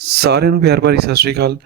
ਸਾਰਿਆਂ ਨੂੰ ਪਿਆਰ ਭਰੀ ਸਤਿ ਸ਼੍ਰੀ ਅਕਾਲ।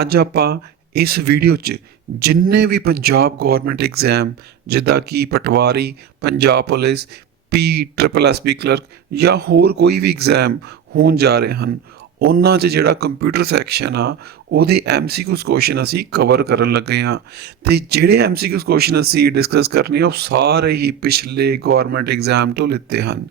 ਅੱਜ ਆਪਾਂ ਇਸ ਵੀਡੀਓ 'ਚ ਜਿੰਨੇ ਵੀ ਪੰਜਾਬ ਗੌਰਮੈਂਟ ਐਗਜ਼ਾਮ ਜਿੱਦਾਂ ਕਿ patwari, Punjab police, triple SP clerk ਜਾਂ ਹੋਰ ਕੋਈ ਵੀ ਐਗਜ਼ਾਮ ਹੋਣ ਜਾ ਰਹੇ ਹਨ, ਉਹਨਾਂ 'ਚ ਜਿਹੜਾ ਕੰਪਿਊਟਰ ਸੈਕਸ਼ਨ ਆ ਉਹਦੇ MCQs ਕੁਐਸਚਨ ਅਸੀਂ ਕਵਰ ਕਰਨ ਲੱਗੇ ਹਾਂ। ਅਤੇ ਜਿਹੜੇ MCQs ਕੁਐਸਚਨ ਅਸੀਂ ਡਿਸਕਸ ਕਰਨੇ ਆ ਉਹ ਸਾਰੇ ਹੀ ਪਿਛਲੇ ਗੌਰਮੈਂਟ ਐਗਜ਼ਾਮ ਤੋਂ ਲਿੱਤੇ ਹਨ।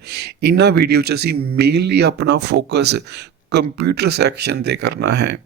ਇਹਨਾਂ ਵੀਡੀਓ 'ਚ ਅਸੀਂ ਮੇਨਲੀ ਆਪਣਾ ਫੋਕਸ ਕੰਪਿਊਟਰ ਸੈਕਸ਼ਨ 'ਤੇ ਕਰਨਾ ਹੈ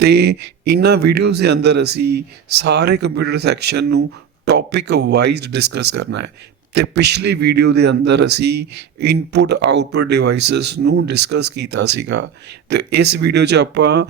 ਅਤੇ ਇਹਨਾਂ ਵੀਡੀਓਜ਼ ਦੇ ਅੰਦਰ ਅਸੀਂ ਸਾਰੇ ਕੰਪਿਊਟਰ ਸੈਕਸ਼ਨ ਨੂੰ ਟੌਪਿਕ ਵਾਈਜ਼ ਡਿਸਕਸ ਕਰਨਾ ਹੈ। ਅਤੇ ਪਿਛਲੀ ਵੀਡੀਓ ਦੇ ਅੰਦਰ ਅਸੀਂ ਇਨਪੁਟ ਆਊਟਪੁੱਟ ਡਿਵਾਈਸਿਸ ਨੂੰ ਡਿਸਕਸ ਕੀਤਾ ਸੀਗਾ ਅਤੇ ਇਸ ਵੀਡੀਓ 'ਚ ਆਪਾਂ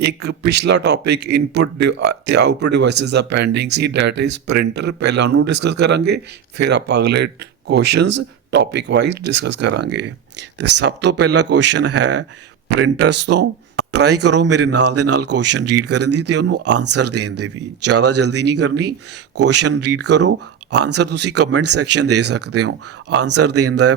ਇੱਕ ਪਿਛਲਾ ਟੌਪਿਕ ਇਨਪੁੱਟ ਅਤੇ ਆਊਟਪੁੱਟ ਡਿਵਾਈਸਿਸ ਦਾ ਪੈਂਡਿੰਗ ਸੀ, ਡੈਟ ਇਜ਼ ਪ੍ਰਿੰਟਰ। ਪਹਿਲਾਂ ਉਹਨੂੰ ਡਿਸਕਸ ਕਰਾਂਗੇ, ਫਿਰ ਆਪਾਂ ਅਗਲੇ ਕੁਐਸਚਨਸ ਟੌਪਿਕ ਵਾਈਜ਼ ਡਿਸਕਸ ਕਰਾਂਗੇ। ਅਤੇ ਸਭ ਤੋਂ ਪਹਿਲਾ ਕੁਐਸਚਨ ਹੈ ਪ੍ਰਿੰਟਰਸ ਤੋਂ। ਟਰਾਈ ਕਰੋ ਮੇਰੇ ਨਾਲ ਦੇ ਨਾਲ ਕੁਐਸਚਨ ਰੀਡ ਕਰਨ ਦੀ ਅਤੇ ਉਹਨੂੰ ਆਨਸਰ ਦੇਣ ਦੇ ਵੀ। ਜ਼ਿਆਦਾ ਜਲਦੀ ਨਹੀਂ ਕਰਨੀ, ਕੁਐਸਚਨ ਰੀਡ ਕਰੋ, ਆਨਸਰ ਤੁਸੀਂ ਕਮੈਂਟ ਸੈਕਸ਼ਨ ਦੇ ਸਕਦੇ ਹੋ। ਆਨਸਰ ਦੇਣ ਦਾ ਇਹ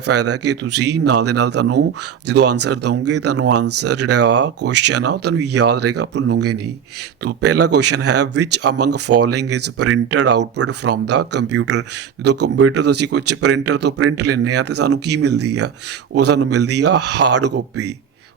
ਫਾਇਦਾ ਕਿ ਤੁਸੀਂ ਨਾਲ ਦੇ ਨਾਲ ਤੁਹਾਨੂੰ ਜਦੋਂ ਆਨਸਰ ਦਓਗੇ ਤੁਹਾਨੂੰ ਆਨਸਰ ਜਿਹੜਾ ਕੁਐਸਚਨ ਆ ਉਹ ਤੁਹਾਨੂੰ ਯਾਦ ਰਹੇਗਾ, ਭੁੱਲੋਗੇ ਨਹੀਂ। ਤਾਂ ਪਹਿਲਾ ਕੁਐਸਚਨ ਹੈ which among following is printed output from the computer. ਜਦੋਂ ਕੰਪਿਊਟਰ ਤੋਂ ਅਸੀਂ ਕੁਝ ਪ੍ਰਿੰਟਰ ਤੋਂ ਪ੍ਰਿੰਟ ਲੈਂਦੇ ਹਾਂ ਅਤੇ ਸਾਨੂੰ ਕੀ ਮਿਲਦੀ ਆ, ਉਹ ਸਾਨੂੰ ਮਿਲਦੀ ਆ ਹਾਰਡ ਕਾਪੀ।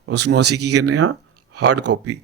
ਉਸਨੂੰ ਅਸੀਂ ਕੀ ਕਹਿੰਦੇ ਹਾਂ, hard copy.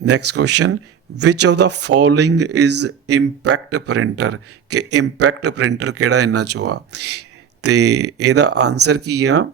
Next question which of the following is impact printer, ਕਿ ਇੰਪੈਕਟ ਪ੍ਰਿੰਟਰ ਕਿਹੜਾ ਇਹਨਾਂ 'ਚੋਂ ਆ। ਅਤੇ ਇਹਦਾ ਆਨਸਰ ਕੀ ਆ,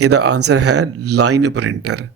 ਇਹਦਾ ਆਨਸਰ ਹੈ ਲਾਈਨ ਪ੍ਰਿੰਟਰ।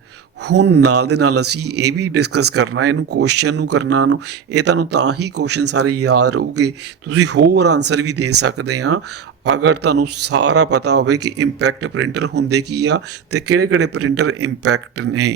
ਹੁਣ ਨਾਲ ਦੇ ਨਾਲ ਅਸੀਂ ਇਹ ਵੀ ਡਿਸਕਸ ਕਰਨਾ, ਇਹਨੂੰ ਕੁਐਸਚਨ ਨੂੰ ਕਰਨਾ ਨੂੰ, ਇਹ ਤੁਹਾਨੂੰ ਤਾਂ ਹੀ ਕੁਐਸਚਨ ਸਾਰੇ ਯਾਦ ਰਹੂਗੇ। ਤੁਸੀਂ ਹੋਰ ਆਨਸਰ ਵੀ ਦੇ ਸਕਦੇ ਆ ਅਗਰ ਤੁਹਾਨੂੰ ਸਾਰਾ ਪਤਾ ਹੋਵੇ ਕਿ ਇੰਪੈਕਟ ਪ੍ਰਿੰਟਰ ਹੁੰਦੇ ਕੀ ਆ ਅਤੇ ਕਿਹੜੇ ਕਿਹੜੇ ਪ੍ਰਿੰਟਰ ਇੰਪੈਕਟ ਨੇ।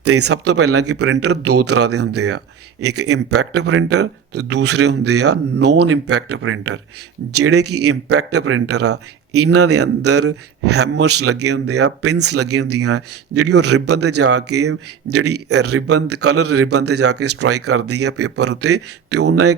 ਅਤੇ ਸਭ ਤੋਂ ਪਹਿਲਾਂ ਕਿ ਪ੍ਰਿੰਟਰ ਦੋ ਤਰ੍ਹਾਂ ਦੇ ਹੁੰਦੇ ਆ, ਇੱਕ ਇੰਪੈਕਟ ਪ੍ਰਿੰਟਰ ਅਤੇ ਦੂਸਰੇ ਹੁੰਦੇ ਆ ਨੋਨ ਇੰਪੈਕਟ ਪ੍ਰਿੰਟਰ। ਜਿਹੜੇ ਕਿ ਇੰਪੈਕਟ ਪ੍ਰਿੰਟਰ ਆ ਇਹਨਾਂ ਦੇ ਅੰਦਰ ਹੈਮਰਸ ਲੱਗੇ ਹੁੰਦੇ ਆ, ਪਿੰਸ ਲੱਗੀ ਹੁੰਦੀਆਂ, ਜਿਹੜੀ ਉਹ ਰਿਬਨ 'ਤੇ ਜਾ ਕੇ ਜਿਹੜੀ ਰਿਬਨ ਕਲਰ ਰਿਬਨ 'ਤੇ ਜਾ ਕੇ ਸਟਰਾਈਕ ਕਰਦੀ ਆ ਪੇਪਰ ਉੱਤੇ ਅਤੇ ਉਹਨਾਂ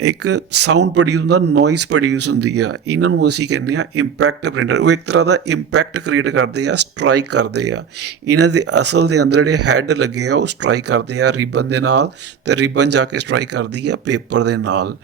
ਇੱਕ ਸਾਊਂਡ ਪ੍ਰੋਡਿਊਸ ਹੁੰਦਾ, ਨੋਇਸ ਪ੍ਰੋਡਿਊਸ ਹੁੰਦੀ ਆ। ਇਹਨਾਂ ਨੂੰ ਅਸੀਂ ਕਹਿੰਦੇ ਹਾਂ ਇੰਪੈਕਟ ਪ੍ਰਿੰਟਰ। ਉਹ ਇੱਕ ਤਰ੍ਹਾਂ ਦਾ ਇੰਪੈਕਟ ਕ੍ਰੀਏਟ ਕਰਦੇ ਆ, ਸਟਰਾਈਕ ਕਰਦੇ ਆ। ਇਹਨਾਂ ਦੇ ਅਸਲ ਦੇ ਅੰਦਰ ਜਿਹੜੇ ਹੈੱਡ ਲੱਗੇ ਆ ਉਹ ਸਟਰਾਈਕ ਕਰਦੇ ਆ ਰਿਬਨ ਦੇ ਨਾਲ, ਅਤੇ ਰਿਬਨ ਜਾ ਕੇ ਸਟਰਾਈਕ ਕਰਦੀ ਆ ਪੇਪਰ ਦੇ ਨਾਲ।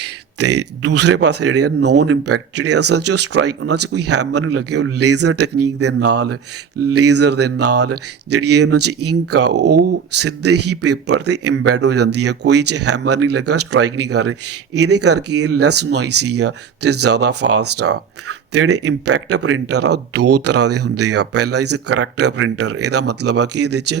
ਅਤੇ ਦੂਸਰੇ ਪਾਸੇ ਜਿਹੜੇ ਆ ਨੋਨ ਇੰਪੈਕਟ, ਜਿਹੜੇ ਅਸਲ 'ਚ ਸਟਰਾਈਕ ਉਹਨਾਂ 'ਚ ਕੋਈ ਹੈਮਰ ਨਹੀਂ ਲੱਗੇ, ਉਹ ਲੇਜ਼ਰ ਟੈਕਨੀਕ ਦੇ ਨਾਲ, ਲੇਜ਼ਰ ਦੇ ਨਾਲ ਜਿਹੜੀ ਇਹ ਉਹਨਾਂ 'ਚ ਇੰਕ ਆ ਉਹ ਸਿੱਧੇ ਹੀ ਪੇਪਰ 'ਤੇ ਇੰਬੈਡ ਹੋ ਜਾਂਦੀ ਆ, ਕੋਈ 'ਚ ਹੈਮਰ ਨਹੀਂ ਲੱਗਾ, ਸਟਰਾਈਕ ਨਹੀਂ ਕਰ ਰਹੇ। ਇਹਦੇ ਕਰਕੇ ਇਹ ਲੈਸ ਨੋਇਸੀ ਆ ਅਤੇ ਜ਼ਿਆਦਾ ਫਾਸਟ ਆ। ਅਤੇ ਜਿਹੜੇ ਇੰਪੈਕਟ ਪ੍ਰਿੰਟਰ ਆ ਉਹ ਦੋ ਤਰ੍ਹਾਂ ਦੇ ਹੁੰਦੇ ਆ। ਪਹਿਲਾ ਇਜ਼ ਕਰੈਕਟਰ ਪ੍ਰਿੰਟਰ। ਇਹਦਾ ਮਤਲਬ ਆ ਕਿ ਇਹਦੇ 'ਚ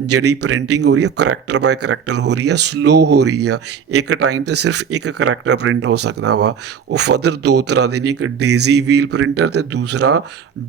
ਜਿਹੜੀ ਪ੍ਰਿੰਟਿੰਗ ਹੋ ਰਹੀ ਹੈ ਕਰੈਕਟਰ ਬਾਏ ਕਰੈਕਟਰ ਹੋ ਰਹੀ ਆ, ਸਲੋ ਹੋ ਰਹੀ ਆ। ਇੱਕ ਟਾਈਮ 'ਤੇ ਸਿਰਫ ਇੱਕ ਕਰੈਕਟਰ ਪ੍ਰਿੰਟ ਹੋ ਸਕਦਾ ਵਾ। ਉਹ ਫਰਦਰ ਦੋ ਤਰ੍ਹਾਂ ਦੇ ਨੇ, ਇੱਕ ਡੇਜ਼ੀ ਵੀਲ ਪ੍ਰਿੰਟਰ ਅਤੇ ਦੂਸਰਾ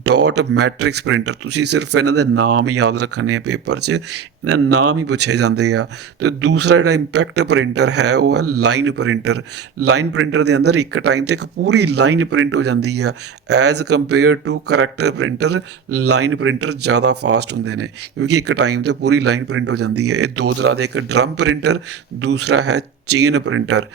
ਡਾਟ ਮੈਟ੍ਰਿਕਸ ਪ੍ਰਿੰਟਰ। ਤੁਸੀਂ ਸਿਰਫ ਇਹਨਾਂ ਦੇ ਨਾਮ ਯਾਦ ਰੱਖਣੇ ਆ, ਪੇਪਰ 'ਚ ਇਹਨਾਂ ਨਾਮ ਹੀ ਪੁੱਛੇ ਜਾਂਦੇ ਆ। ਅਤੇ ਦੂਸਰਾ ਜਿਹੜਾ ਇੰਪੈਕਟ ਪ੍ਰਿੰਟਰ ਹੈ ਉਹ ਹੈ ਲਾਈਨ ਪ੍ਰਿੰਟਰ। ਲਾਈਨ ਪ੍ਰਿੰਟਰ ਦੇ ਅੰਦਰ ਇੱਕ ਟਾਈਮ 'ਤੇ ਇੱਕ ਪੂਰੀ ਲਾਈਨ ਪ੍ਰਿੰਟ ਹੋ ਜਾਂਦੀ ਆ। As compare to character printer, line printer ਜ਼ਿਆਦਾ ਫਾਸਟ ਹੁੰਦੇ ਨੇ ਕਿਉਂਕਿ ਇੱਕ ਟਾਈਮ 'ਤੇ ਪੂਰੀ ਲਾਈਨ ਪ੍ਰਿੰਟ ਹੋ ਜਾਂਦੀ ਹੈ। ਇਹ ਦੋ ਤਰ੍ਹਾਂ ਦੇ, ਇੱਕ ਡਰਮ ਪ੍ਰਿੰਟਰ, ਦੂਸਰਾ ਹੈ ਚੇਨ ਪ੍ਰਿੰਟਰ,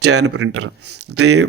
ਚੈਨ ਪ੍ਰਿੰਟਰ। ਅਤੇ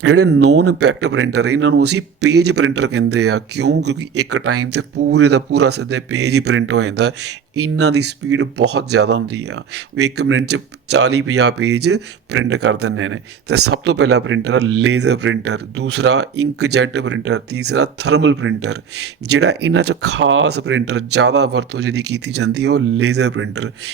ਜਿਹੜੇ ਨੋਨ ਇੰਪੈਕਟ ਪ੍ਰਿੰਟਰ ਇਹਨਾਂ ਨੂੰ ਅਸੀਂ ਪੇਜ ਪ੍ਰਿੰਟਰ ਕਹਿੰਦੇ ਆ। ਕਿਉਂਕਿ ਇੱਕ ਟਾਈਮ 'ਤੇ ਪੂਰੇ ਦਾ ਪੂਰਾ ਸਿੱਧੇ ਪੇਜ ਹੀ ਪ੍ਰਿੰਟ ਹੋ ਜਾਂਦਾ। ਇਹਨਾਂ ਦੀ ਸਪੀਡ ਬਹੁਤ ਜ਼ਿਆਦਾ ਹੁੰਦੀ ਆ, ਉਹ ਇੱਕ ਮਿੰਟ 'ਚ 40-50 ਪੇਜ ਪ੍ਰਿੰਟ ਕਰ ਦਿੰਦੇ ਨੇ। ਅਤੇ ਸਭ ਤੋਂ ਪਹਿਲਾ ਪ੍ਰਿੰਟਰ ਆ ਲੇਜ਼ਰ ਪ੍ਰਿੰਟਰ, ਦੂਸਰਾ ਇੰਕਜੈਟ ਪ੍ਰਿੰਟਰ, ਤੀਸਰਾ ਥਰਮਲ ਪ੍ਰਿੰਟਰ। ਜਿਹੜਾ ਇਹਨਾਂ 'ਚ ਖਾਸ ਪ੍ਰਿੰਟਰ ਜ਼ਿਆਦਾ ਵਰਤੋਂ ਜਿਹਦੀ ਕੀਤੀ ਜਾਂਦੀ ਹੈ ਉਹ ਲੇਜ਼ਰ ਪ੍ਰਿੰਟਰ।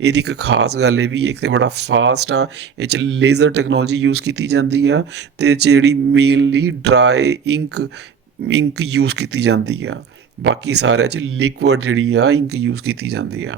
ਇਹਦੀ ਇੱਕ ਖਾਸ ਗੱਲ ਇਹ ਵੀ, ਇੱਕ ਤਾਂ ਬੜਾ ਫਾਸਟ ਆ, ਇਹ 'ਚ ਲੇਜ਼ਰ ਟੈਕਨੋਲੋਜੀ ਯੂਜ਼ ਕੀਤੀ ਜਾਂਦੀ ਆ, ਅਤੇ ਜਿਹੜੀ ਮੇਨਲੀ ਡਰਾਈ ਇੰਕ ਯੂਜ਼ ਕੀਤੀ ਜਾਂਦੀ ਆ। ਬਾਕੀ ਸਾਰਿਆਂ 'ਚ ਲਿਕੁਅਡ ਜਿਹੜੀ ਆ ਇੰਕ ਯੂਜ਼ ਕੀਤੀ ਜਾਂਦੀ ਆ।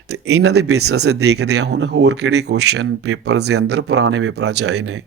ਅਤੇ ਇਹਨਾਂ ਦੇ ਬੇਸਿਸ 'ਤੇ ਦੇਖਦੇ ਹਾਂ ਹੁਣ ਹੋਰ ਕਿਹੜੇ ਕੁਐਸਚਨ ਪੇਪਰਸ ਦੇ ਅੰਦਰ ਪੁਰਾਣੇ ਪੇਪਰਾਂ 'ਚ ਆਏ ਨੇ।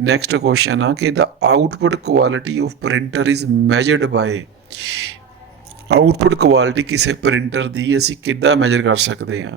ਨੈਕਸਟ ਕੁਐਸਚਨ ਆ ਕਿ the output quality of printer is measured by. Output quality ਕਿਸੇ ਪ੍ਰਿੰਟਰ ਦੀ ਅਸੀਂ ਕਿੱਦਾਂ ਮੈਜਰ ਕਰ ਸਕਦੇ ਹਾਂ,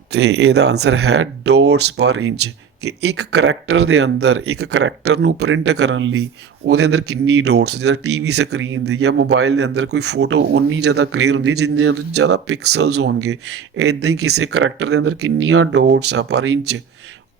ਅਤੇ ਇਹਦਾ ਆਨਸਰ ਹੈ ਡੋਟਸ ਪਰ ਇੰਚ। ਕਿ ਇੱਕ ਕਰੈਕਟਰ ਦੇ ਅੰਦਰ, ਇੱਕ ਕਰੈਕਟਰ ਨੂੰ ਪ੍ਰਿੰਟ ਕਰਨ ਲਈ ਉਹਦੇ ਅੰਦਰ ਕਿੰਨੀ ਡੋਟਸ, ਜਿੱਦਾਂ TV ਸਕਰੀਨ ਦੀ ਜਾਂ ਮੋਬਾਈਲ ਦੇ ਅੰਦਰ ਕੋਈ ਫੋਟੋ ਓਨੀ ਜ਼ਿਆਦਾ ਕਲੀਅਰ ਹੁੰਦੀ ਜਿੰਨੇ ਉਹਦੇ ਜ਼ਿਆਦਾ ਪਿਕਸਲਸ ਹੋਣਗੇ, ਇੱਦਾਂ ਹੀ ਕਿਸੇ ਕਰੈਕਟਰ ਦੇ ਅੰਦਰ ਕਿੰਨੀਆਂ ਡੋਟਸ ਆ ਪਰ ਇੰਚ,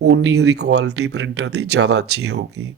ਓਨੀ ਉਹਦੀ ਕੁਆਲਿਟੀ ਪ੍ਰਿੰਟਰ ਦੀ ਜ਼ਿਆਦਾ ਅੱਛੀ ਹੋਊਗੀ।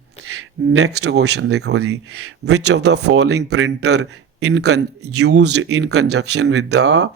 ਨੈਕਸਟ ਕੁਐਸਚਨ ਦੇਖੋ ਜੀ, which of the following printer used in conjunction with the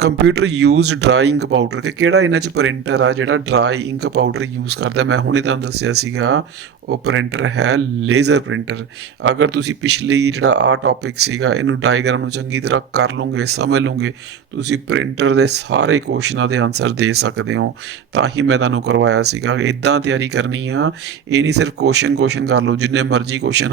computer use dry ink powder ਕਿ ਕਿਹੜਾ ਇਹਨਾਂ 'ਚ ਪ੍ਰਿੰਟਰ ਆ ਜਿਹੜਾ ਡਰਾਈ ਇੰਕ ਪਾਊਡਰ ਯੂਜ਼ ਕਰਦਾ। ਮੈਂ ਹੁਣੇ ਤੁਹਾਨੂੰ ਦੱਸਿਆ ਸੀਗਾ ਉਹ ਪ੍ਰਿੰਟਰ ਹੈ ਲੇਜ਼ਰ ਪ੍ਰਿੰਟਰ। ਅਗਰ ਤੁਸੀਂ ਪਿਛਲੀ ਜਿਹੜਾ ਆਹ ਟੌਪਿਕ ਸੀਗਾ ਇਹਨੂੰ ਡਾਇਗਰਾਮ ਨੂੰ ਚੰਗੀ ਤਰ੍ਹਾਂ ਕਰ ਲਓਗੇ, ਸਮਝ ਲਓਗੇ, ਤੁਸੀਂ ਪ੍ਰਿੰਟਰ ਦੇ ਸਾਰੇ ਕੁਐਸਚਨਾਂ ਦੇ ਆਨਸਰ ਦੇ ਸਕਦੇ ਹੋ। ਤਾਂ ਹੀ ਮੈਂ ਤੁਹਾਨੂੰ ਕਰਵਾਇਆ ਸੀਗਾ। ਇੱਦਾਂ ਤਿਆਰੀ ਕਰਨੀ ਆ, ਇਹ ਨਹੀਂ ਸਿਰਫ ਕੁਐਸਚਨ ਕਰ ਲਓ, ਜਿੰਨੇ ਮਰਜ਼ੀ ਕੁਐਸਚਨ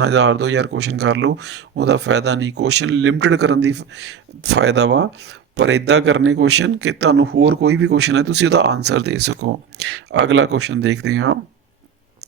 1000 2000 ਕੁਐਸਚਨ ਕਰ ਲਓ, ਉਹਦਾ ਫਾਇਦਾ ਨਹੀਂ। ਕੁਐਸਚਨ ਲਿਮਟਿਡ ਕਰਨ ਦੀ ਫਾਇਦਾ ਵਾ, ਪਰ ਇੱਦਾਂ ਕਰਨੇ ਕੁਐਸਚਨ ਕਿ ਤੁਹਾਨੂੰ ਹੋਰ ਕੋਈ ਵੀ ਕੁਐਸਚਨ ਹੈ ਤੁਸੀਂ ਉਹਦਾ ਆਨਸਰ ਦੇ ਸਕੋ। ਅਗਲਾ ਕੁਐਸਚਨ ਦੇਖਦੇ ਹਾਂ।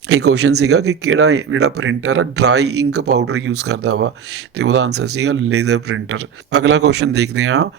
ਇਹ ਕੁਐਸਚਨ ਸੀਗਾ ਕਿ ਕਿਹੜਾ ਜਿਹੜਾ ਪ੍ਰਿੰਟਰ ਆ ਡਰਾਈ ਇੰਕ ਪਾਊਡਰ ਯੂਜ਼ ਕਰਦਾ ਵਾ, ਤੇ ਉਹਦਾ ਆਨਸਰ ਸੀਗਾ ਲੇਜ਼ਰ ਪ੍ਰਿੰਟਰ। ਅਗਲਾ ਕੁਐਸਚਨ ਦੇਖਦੇ ਹਾਂ।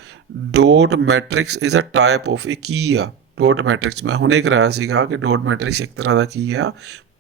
Dot matrix is a type of, ਇਹ ਕੀ ਆ ਡੋਟ ਮੈਟ੍ਰਿਕਸ? ਮੈਂ ਹੁਣੇ ਕਰਾਇਆ ਸੀਗਾ ਕਿ ਡੋਟ ਮੈਟ੍ਰਿਕਸ ਇੱਕ ਤਰ੍ਹਾਂ ਦਾ ਕੀ ਆ,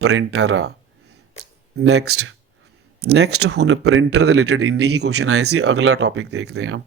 ਪ੍ਰਿੰਟਰ ਆ। ਨੈਕਸਟ ਹੁਣ ਪ੍ਰਿੰਟਰ ਦੇ ਰਿਲੇਟਡ ਇੰਨੇ ਹੀ ਕੁਐਸਚਨ ਆਏ ਸੀ। ਅਗਲਾ ਟੌਪਿਕ ਦੇਖਦੇ ਹਾਂ।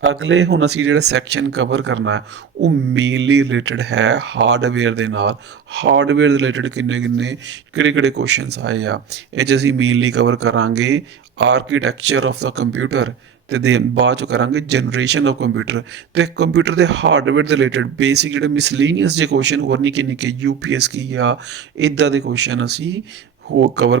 ਅਗਲੇ ਹੁਣ ਅਸੀਂ ਜਿਹੜਾ ਸੈਕਸ਼ਨ ਕਵਰ ਕਰਨਾ ਹੈ ਉਹ ਮੇਨਲੀ ਰਿਲੇਟਡ ਹੈ ਹਾਰਡਵੇਅਰ ਦੇ ਨਾਲ। ਹਾਰਡਵੇਅਰ ਦੇ ਰਿਲੇਟਡ ਕਿਹੜੇ ਕੁਐਸਚਨਸ ਆਏ ਆ, ਇਹ 'ਚ ਅਸੀਂ ਮੇਨਲੀ ਕਵਰ ਕਰਾਂਗੇ ਆਰਕੀਟੈਕਚਰ ਆਫ ਦਾ ਕੰਪਿਊਟਰ, ਤੇ ਬਾਅਦ 'ਚ ਕਰਾਂਗੇ ਜਨਰੇਸ਼ਨ ਆਫ ਕੰਪਿਊਟਰ, ਤੇ ਕੰਪਿਊਟਰ ਦੇ ਹਾਰਡਵੇਅਰ ਦੇ ਰਿਲੇਟਡ ਬੇਸਿਕ ਜਿਹੜੇ ਮਿਸਲੀਨੀਅਸ ਜੇ ਕੁਐਸਚਨ ਹੋਰ ਨਿੱਕੇ UPS ਕੀ ਆ, ਇੱਦਾਂ ਦੇ ਕੁਐਸਚਨ ਅਸੀਂ ਹੋ ਕਵਰ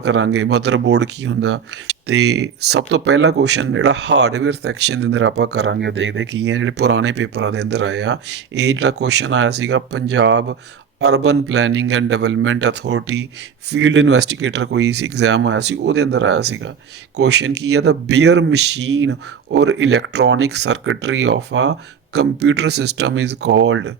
ਕਰਾਂਗੇ। ਮਦਰਬੋਰਡ ਕੀ ਹੁੰਦਾ, ਤੇ ਸਭ ਤੋਂ ਪਹਿਲਾ ਕੁਐਸਚਨ ਜਿਹੜਾ ਹਾਰਡਵੇਅਰ ਸੈਕਸ਼ਨ ਦੇ ਅੰਦਰ ਆਪਾਂ ਕਰਾਂਗੇ, ਦੇਖਦੇ ਕੀ ਹੈ ਜਿਹੜੇ ਪੁਰਾਣੇ ਪੇਪਰਾਂ ਦੇ ਅੰਦਰ ਆਏ ਆ। ਇਹ ਜਿਹੜਾ ਕੁਐਸਚਨ ਆਇਆ ਸੀਗਾ Punjab urban planning and development authority field investigator ਕੋਈ ਸੀ ਐਗਜ਼ਾਮ ਆਇਆ ਸੀ, ਉਹਦੇ ਅੰਦਰ ਆਇਆ ਸੀਗਾ। ਕੁਐਸਚਨ ਕੀ ਹੈ, ਦਾ ਬੇਅਰ ਮਸ਼ੀਨ ਔਰ ਇਲੈਕਟ੍ਰੋਨਿਕ ਸਰਕਟਰੀ ਆਫ ਆ ਕੰਪਿਊਟਰ ਸਿਸਟਮ ਇਜ਼ ਕਾਲਡ,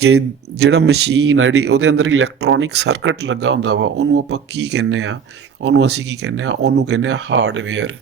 ਕਿ ਜਿਹੜਾ ਮਸ਼ੀਨ ਆ ਜਿਹੜੀ ਉਹਦੇ ਅੰਦਰ ਇਲੈਕਟ੍ਰੋਨਿਕ ਸਰਕਟ ਲੱਗਾ ਹੁੰਦਾ ਵਾ ਉਹਨੂੰ ਆਪਾਂ ਕੀ ਕਹਿੰਦੇ ਆ, ਉਹਨੂੰ ਅਸੀਂ ਕੀ ਕਹਿੰਦੇ ਆ, ਉਹਨੂੰ ਕਹਿੰਦੇ ਆ ਹਾਰਡਵੇਅਰ।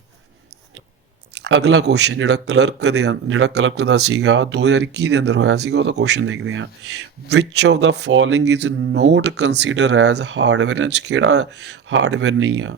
ਅਗਲਾ ਕੁਐਸਚਨ ਜਿਹੜਾ ਕਲਰਕ ਦਾ ਸੀਗਾ 2021 ਦੇ ਅੰਦਰ ਹੋਇਆ ਸੀਗਾ, ਉਹਦਾ ਕੁਐਸਚਨ ਦੇਖਦੇ ਹਾਂ। ਵਿਚ of the following is not consider as hardware, ਇਹਨਾਂ 'ਚ ਕਿਹੜਾ ਹਾਰਡਵੇਅਰ ਨਹੀਂ ਆ?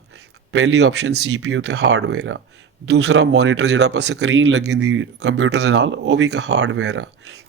ਪਹਿਲੀ ਆਪਸ਼ਨ CPU ਤੇ ਹਾਰਡਵੇਅਰ ਆ। ਦੂਸਰਾ ਮੋਨੀਟਰ ਜਿਹੜਾ ਆਪਾਂ ਸਕਰੀਨ ਲੱਗੀ ਹੁੰਦੀ ਕੰਪਿਊਟਰ ਦੇ ਨਾਲ, ਉਹ ਵੀ ਇੱਕ ਹਾਰਡਵੇਅਰ ਆ।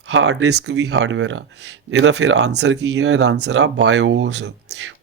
ਹਾਰਡ ਡਿਸਕ ਵੀ ਹਾਰਡਵੇਅਰ ਆ। ਇਹਦਾ ਫਿਰ ਆਨਸਰ ਕੀ ਆ? ਇਹਦਾ ਆਨਸਰ ਆ ਬਾਇਓਸ।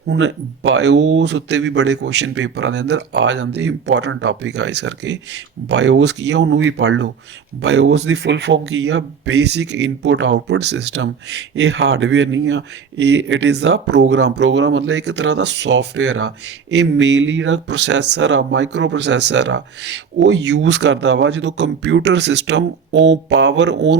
ਹੁਣ ਬਾਇਓਸ ਉੱਤੇ ਵੀ ਬੜੇ ਕੁਐਸਚਨ ਪੇਪਰਾਂ ਦੇ ਅੰਦਰ ਆ ਜਾਂਦੇ, ਇੰਪੋਰਟੈਂਟ ਟੌਪਿਕ ਆ, ਇਸ ਕਰਕੇ ਬਾਇਓਸ ਕੀ ਆ ਉਹਨੂੰ ਵੀ ਪੜ੍ਹ ਲਓ। ਬਾਇਓਸ ਦੀ ਫੁੱਲ ਫਾਰਮ ਕੀ ਆ? Basic input output system. ਇਹ ਹਾਰਡਵੇਅਰ ਨਹੀਂ ਆ, ਇਟ ਇਜ਼ ਦਾ ਪ੍ਰੋਗਰਾਮ ਮਤਲਬ ਇੱਕ ਤਰ੍ਹਾਂ ਦਾ ਸੌਫਟਵੇਅਰ ਆ। ਇਹ ਮੇਨਲੀ ਜਿਹੜਾ ਪ੍ਰੋਸੈਸਰ ਆ, ਮਾਈਕਰੋ ਪ੍ਰੋਸੈਸਰ ਆ, ਉਹ ਯੂਜ਼ ਕਰਦਾ ਵਾ ਜਦੋਂ ਕੰਪਿਊਟਰ ਸਿਸਟਮ ਉਹ ਪਾਵਰ ਔਨ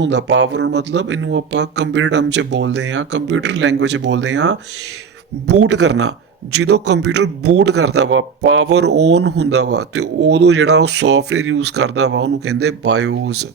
ਹੁੰਦਾ। ਪਾਵਰ ਮਤਲਬ ਇਹਨੂੰ ਆਪਾਂ ਕੰਪਿਊਟਰ ਟਰਮ 'ਚ ਬੋਲਦੇ ਹਾਂ, ਕੰਪਿਊਟਰ ਲੈਂਗੁਏਜ 'ਚ ਬੋਲਦੇ ਹਾਂ ਬੂਟ ਕਰਨਾ। ਜਦੋਂ ਕੰਪਿਊਟਰ ਬੂਟ ਕਰਦਾ ਵਾ, ਪਾਵਰ ਔਨ ਹੁੰਦਾ ਵਾ, ਤੇ ਉਦੋਂ ਜਿਹੜਾ ਉਹ ਸੌਫਟਵੇਅਰ ਯੂਜ਼ ਕਰਦਾ ਵਾ ਉਹਨੂੰ ਕਹਿੰਦੇ BIOS.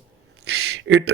It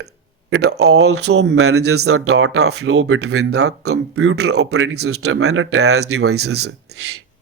also manages the data flow between the computer operating system and attach devices.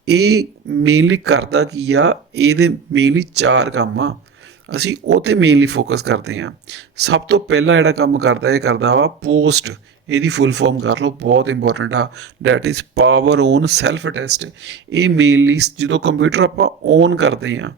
ਇਹ ਮੇਨਲੀ ਕਰਦਾ ਕੀ ਆ? ਇਹਦੇ ਮੇਨਲੀ 4 ਕੰਮ ਆ, ਅਸੀਂ ਉਹ 'ਤੇ ਮੇਨਲੀ ਫੋਕਸ ਕਰਦੇ ਹਾਂ। ਸਭ ਤੋਂ ਪਹਿਲਾਂ ਜਿਹੜਾ ਕੰਮ ਕਰਦਾ ਵਾ ਪੋਸਟ। ਇਹਦੀ ਫੁੱਲ ਫਾਰਮ ਕਰ ਲਓ, ਬਹੁਤ ਇੰਪੋਰਟੈਂਟ ਆ। That is power on self test. ਇਹ ਮੇਨਲੀ ਜਦੋਂ ਕੰਪਿਊਟਰ ਆਪਾਂ ਔਨ ਕਰਦੇ ਹਾਂ,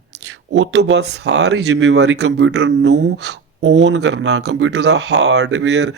ਉਸ ਤੋਂ ਬਾਅਦ ਸਾਰੀ ਜ਼ਿੰਮੇਵਾਰੀ ਕੰਪਿਊਟਰ ਨੂੰ ਔਨ ਕਰਨਾ, ਕੰਪਿਊਟਰ ਦਾ ਹਾਰਡਵੇਅਰ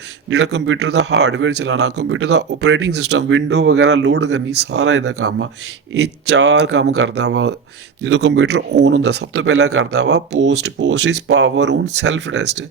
ਚਲਾਉਣਾ, ਕੰਪਿਊਟਰ ਦਾ ਆਪਰੇਟਿੰਗ ਸਿਸਟਮ ਵਿੰਡੋ ਵਗੈਰਾ ਲੋਡ ਕਰਨੀ, ਸਾਰਾ ਇਹਦਾ ਕੰਮ ਆ। ਇਹ 4 ਕੰਮ ਕਰਦਾ ਵਾ ਜਦੋਂ ਕੰਪਿਊਟਰ ਔਨ ਹੁੰਦਾ। ਸਭ ਤੋਂ ਪਹਿਲਾਂ ਕਰਦਾ ਵਾ POST is power on self test.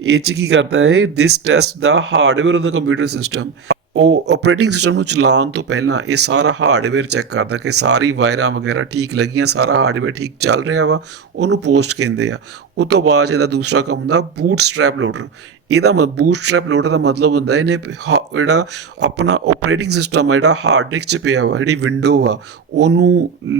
ਇਹ 'ਚ ਕੀ ਕਰਦਾ ਹੈ? This test the hardware of the computer system. ਉਹ ਆਪਰੇਟਿੰਗ ਸਿਸਟਮ ਨੂੰ ਚਲਾਉਣ ਤੋਂ ਪਹਿਲਾਂ ਇਹ ਸਾਰਾ ਹਾਰਡਵੇਅਰ ਚੈੱਕ ਕਰਦਾ ਕਿ ਸਾਰੀ ਵਾਇਰਾਂ ਵਗੈਰਾ ਠੀਕ ਲੱਗੀਆਂ, ਸਾਰਾ ਹਾਰਡਵੇਅਰ ਠੀਕ ਚੱਲ ਰਿਹਾ ਵਾ, ਉਹਨੂੰ ਪੋਸਟ ਕਹਿੰਦੇ ਆ। ਉਹ ਤੋਂ ਬਾਅਦ ਇਹਦਾ ਦੂਸਰਾ ਕੰਮ ਹੁੰਦਾ ਬੂਟਸਟ੍ਰੈਪ ਲੋਡਰ। ਇਹਦਾ ਬੂਟਸਟ੍ਰੈਪ ਲੋਡਰ ਦਾ ਮਤਲਬ ਹੁੰਦਾ ਇਹਨੇ ਜਿਹੜਾ ਆਪਣਾ ਆਪਰੇਟਿੰਗ ਸਿਸਟਮ ਆ ਜਿਹੜਾ ਹਾਰਡ ਡਿਸਕ 'ਚ ਪਿਆ ਵਾ, ਜਿਹੜੀ ਵਿੰਡੋ ਆ, ਉਹਨੂੰ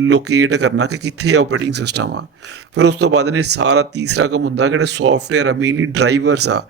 ਲੋਕੇਟ ਕਰਨਾ ਕਿ ਕਿੱਥੇ ਆਪਰੇਟਿੰਗ ਸਿਸਟਮ ਆ। ਫਿਰ ਉਸ ਤੋਂ ਬਾਅਦ ਇਹਨੇ ਸਾਰਾ ਤੀਸਰਾ ਕੰਮ ਹੁੰਦਾ ਜਿਹੜੇ ਸੌਫਟਵੇਅਰ ਆ, ਮੇਨਲੀ ਡਰਾਈਵਰਸ ਆ।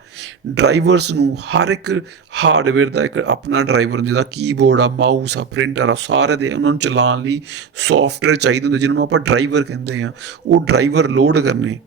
ਡਰਾਈਵਰਸ ਨੂੰ ਹਰ ਇੱਕ ਹਾਰਡਵੇਅਰ ਦਾ ਇੱਕ ਆਪਣਾ ਡਰਾਈਵਰ, ਜਿਹਦਾ ਕੀਬੋਰਡ ਆ, ਮਾਊਸ ਆ, ਪ੍ਰਿੰਟਰ ਆ, ਸਾਰੇ ਦੇ ਉਹਨਾਂ ਨੂੰ ਚਲਾਉਣ ਲਈ ਸੌਫਟਵੇਅਰ ਚਾਹੀਦੇ ਹੁੰਦੇ ਜਿਹਨਾਂ ਨੂੰ ਆਪਾਂ ਡਰਾਈਵਰ ਕਹਿੰਦੇ ਆ। ਉਹ ਡਰਾਈਵਰ ਲੋਡ ਕਰਨੇ।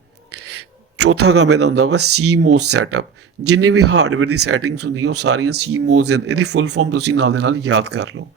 ਚੌਥਾ ਕੰਮ ਇਹਦਾ ਹੁੰਦਾ ਵਾ ਸੀਮੋਸ ਸੈਟਅਪ। ਜਿੰਨੇ ਵੀ ਹਾਰਡਵੇਅਰ ਦੀ ਸੈਟਿੰਗਸ ਹੁੰਦੀਆਂ ਉਹ ਸਾਰੀਆਂ ਸੀਮੋਸ, ਇਹਦੀ ਫੁੱਲ ਫਾਰਮ ਤੁਸੀਂ ਨਾਲ ਦੇ ਨਾਲ ਯਾਦ ਕਰ ਲਓ।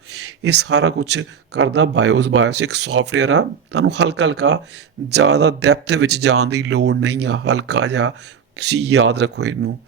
ਇਹ ਸਾਰਾ ਕੁਛ ਕਰਦਾ ਬਾਇਓਸ ਇੱਕ ਸੌਫਟਵੇਅਰ ਆ। ਤੁਹਾਨੂੰ ਹਲਕਾ ਜ਼ਿਆਦਾ ਡੈਪਥ ਵਿੱਚ ਜਾਣ ਦੀ ਲੋੜ ਨਹੀਂ ਆ, ਹਲਕਾ ਜਿਹਾ ਤੁਸੀਂ ਯਾਦ ਰੱਖੋ ਇਹਨੂੰ।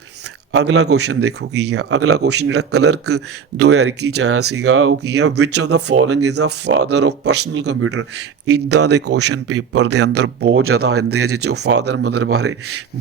ਅਗਲਾ ਕੁਐਸਚਨ ਦੇਖੋ ਕੀ ਆ। ਅਗਲਾ ਕੁਐਸਚਨ ਜਿਹੜਾ ਕਲਰਕ 2021 ਚ ਆਇਆ ਸੀਗਾ ਉਹ ਕੀ ਆ, which of the following is a father of personal computer. ਇੱਦਾਂ ਦੇ ਕੁਐਸਚਨ ਪੇਪਰ ਦੇ ਅੰਦਰ ਬਹੁਤ ਜ਼ਿਆਦਾ ਆਉਂਦੇ ਆ, ਜਿਹ 'ਚ ਫਾਦਰ ਮਦਰ ਬਾਰੇ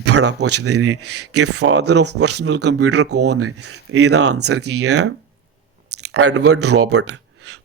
ਬੜਾ ਪੁੱਛਦੇ ਨੇ ਕਿ ਫਾਦਰ ਆਫ ਪਰਸਨਲ ਕੰਪਿਊਟਰ ਕੌਣ ਹੈ। ਇਹਦਾ ਆਨਸਰ ਕੀ ਹੈ, ਐਡਵਰਡ ਰੋਬਰਟ।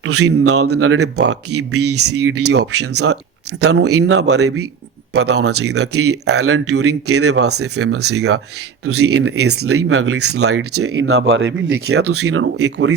ਤੁਸੀਂ ਨਾਲ ਦੇ ਨਾਲ ਜਿਹੜੇ ਬਾਕੀ ਬੀ ਸੀ ਡੀ ਆਪਸ਼ਨਸ ਆ, ਤੁਹਾਨੂੰ ਇਹਨਾਂ ਬਾਰੇ ਵੀ ਪਤਾ ਹੋਣਾ ਚਾਹੀਦਾ ਕਿ ਐਲਨ ਟਿਊਰਿੰਗ ਕਿਹਦੇ ਵਾਸਤੇ ਫੇਮਸ ਸੀਗਾ। ਤੁਸੀਂ ਇਸ ਲਈ ਮੈਂ ਅਗਲੀ ਸਲਾਈਡ 'ਚ ਇਹਨਾਂ ਬਾਰੇ ਵੀ ਲਿਖਿਆ, ਤੁਸੀਂ ਇਹਨਾਂ ਨੂੰ ਇੱਕ ਵਾਰੀ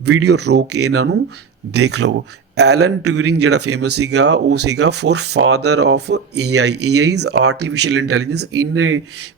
ਵੀਡੀਓ ਰੋਕ ਕੇ ਇਹਨਾਂ ਨੂੰ ਦੇਖ ਲਓ। ਐਲਨ ਟਿਊਰਿੰਗ ਜਿਹੜਾ ਫੇਮਸ ਸੀਗਾ ਉਹ ਸੀਗਾ for father of AI। AI is artificial intelligence.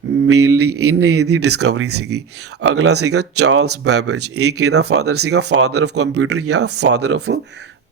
Mainly ਇਹਦੀ ਡਿਸਕਵਰੀ ਸੀਗੀ। ਅਗਲਾ ਸੀਗਾ ਚਾਰਲਸ ਬੈਬੇਜ। ਇਹ ਕਿਹਦਾ ਫਾਦਰ ਸੀਗਾ, ਫਾਦਰ ਆਫ ਕੰਪਿਊਟਰ ਜਾਂ ਫਾਦਰ ਆਫ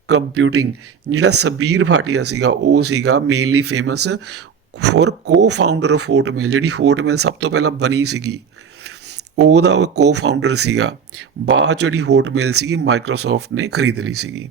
ਕੰਪਿਊਟਿੰਗ। ਜਿਹੜਾ ਸਬੀਰ ਭਾਟੀਆ ਸੀਗਾ ਉਹ ਸੀਗਾ ਮੇਨਲੀ ਫੇਮਸ ਫॉर ਕੋ ਫਾਊਂਡਰ ਆਫ ਹੋਟਮੇਲ। ਜਿਹੜੀ ਹੋਟਮੇਲ ਸਭ ਤੋਂ ਪਹਿਲਾਂ ਬਣੀ ਸੀਗੀ ਉਹਦਾ ਉਹ ਕੋ ਫਾਊਂਡਰ ਸੀਗਾ। ਬਾਅਦ ਜਿਹੜੀ ਹੋਟਮੇਲ ਸੀਗੀ ਮਾਈਕਰੋਸਾਫਟ ਨੇ ਖਰੀਦ ਲਈ ਸੀਗੀ।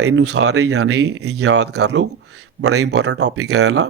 ਇਹਨੂੰ ਸਾਰੇ ਜਾਣੇ ਯਾਦ ਕਰ ਲਓ, ਬੜਾ ਇੰਪੋਰਟੈਂਟ ਟੌਪਿਕ ਹੈ ਇਹਲਾ।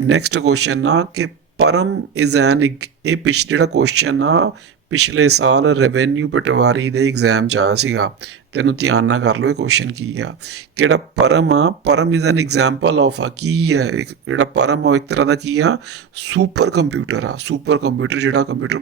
ਨੈਕਸਟ ਕੁਐਸਚਨ ਆ ਕਿ ਪਰਮ ਇਜ਼ ਐਨ, ਇਹ ਜਿਹੜਾ ਕੁਐਸਚਨ ਆ ਪਿਛਲੇ ਸਾਲ ਰੈਵਨਿਊ ਪਟਵਾਰੀ ਦੇ ਐਗਜ਼ਾਮ 'ਚ ਆਇਆ ਸੀਗਾ। ਤੈਨੂੰ ਧਿਆਨ ਨਾਲ ਕਰ ਲਓ ਇਹ ਕੁਐਸਚਨ ਕੀ ਆ। ਕਿਹੜਾ ਪਰਮ ਆ, ਪਰਮ ਇਜ਼ ਐਨ ਐਗਜ਼ਾਮਪਲ ਆਫ ਆ ਕੀ ਹੈ, ਜਿਹੜਾ ਪਰਮ ਆ ਇੱਕ ਤਰ੍ਹਾਂ ਦਾ ਕੀ ਆ, ਸੁਪਰ ਕੰਪਿਊਟਰ ਆ। ਸੁਪਰ ਕੰਪਿਊਟਰ ਜਿਹੜਾ ਕੰਪਿਊਟਰ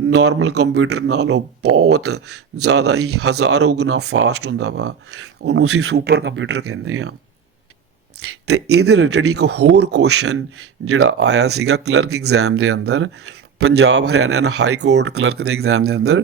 ਨਾਰਮਲ ਕੰਪਿਊਟਰ ਨਾਲੋਂ ਬਹੁਤ ਜ਼ਿਆਦਾ ਹੀ ਹਜ਼ਾਰੋਂ ਗੁਣਾ ਫਾਸਟ ਹੁੰਦਾ ਵਾ, ਉਹਨੂੰ ਅਸੀਂ ਸੁਪਰ ਕੰਪਿਊਟਰ ਕਹਿੰਦੇ ਆ। ਤੇ ਇਹਦੇ ਰਿਲੇਟਡ ਇੱਕ ਹੋਰ ਕੁਐਸਚਨ ਜਿਹੜਾ ਆਇਆ ਸੀਗਾ ਕਲਰਕ ਐਗਜ਼ਾਮ ਦੇ ਅੰਦਰ, Punjab Haryana high court clerk ਦੇ ਐਗਜ਼ਾਮ ਦੇ ਅੰਦਰ,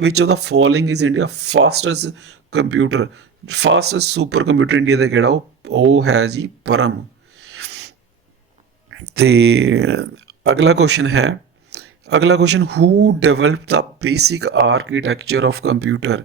which of the following is India fastest computer, fastest super computer India ਦਾ ਕਿਹੜਾ, ਉਹ ਹੈ ਜੀ ਪਰਮ। ਤੇ ਅਗਲਾ ਕੁਐਸਚਨ ਹੈ, ਅਗਲਾ question who develop the basic architecture of computer.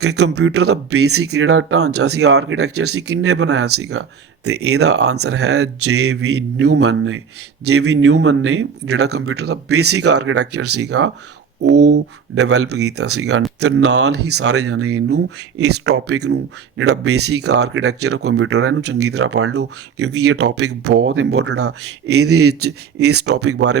ਕਿ ਕੰਪਿਊਟਰ ਦਾ ਬੇਸਿਕ ਜਿਹੜਾ ਢਾਂਚਾ ਸੀ, ਆਰਕੀਟੈਕਚਰ ਸੀ, ਕਿੰਨੇ ਬਣਾਇਆ ਸੀਗਾ। ਤੇ ਇਹਦਾ ਆਨਸਰ ਹੈ JV ਨਿਊਮਨ ਨੇ। JV ਨਿਊਮਨ ਨੇ ਜਿਹੜਾ ਕੰਪਿਊਟਰ ਦਾ ਬੇਸਿਕ ਆਰਕੀਟੈਕਚਰ ਸੀਗਾ ਉਹ ਡਿਵੈਲਪ ਕੀਤਾ ਸੀਗਾ। ਤੇ ਨਾਲ ਹੀ ਸਾਰੇ ਜਾਣੇ ਇਹਨੂੰ, ਇਸ ਟੌਪਿਕ ਨੂੰ ਜਿਹੜਾ ਬੇਸਿਕ ਆਰਕੀਟੈਕਚਰ ਆਫ ਕੰਪਿਊਟਰ ਹੈ ਇਹਨੂੰ ਚੰਗੀ ਤਰ੍ਹਾਂ ਪੜ੍ਹ ਲਓ, ਕਿਉਂਕਿ ਇਹ ਟੌਪਿਕ ਬਹੁਤ ਇੰਪੋਰਟੈਂਟ ਆ। ਇਹਦੇ ਵਿੱਚ ਇਸ ਟੌਪਿਕ ਬਾਰੇ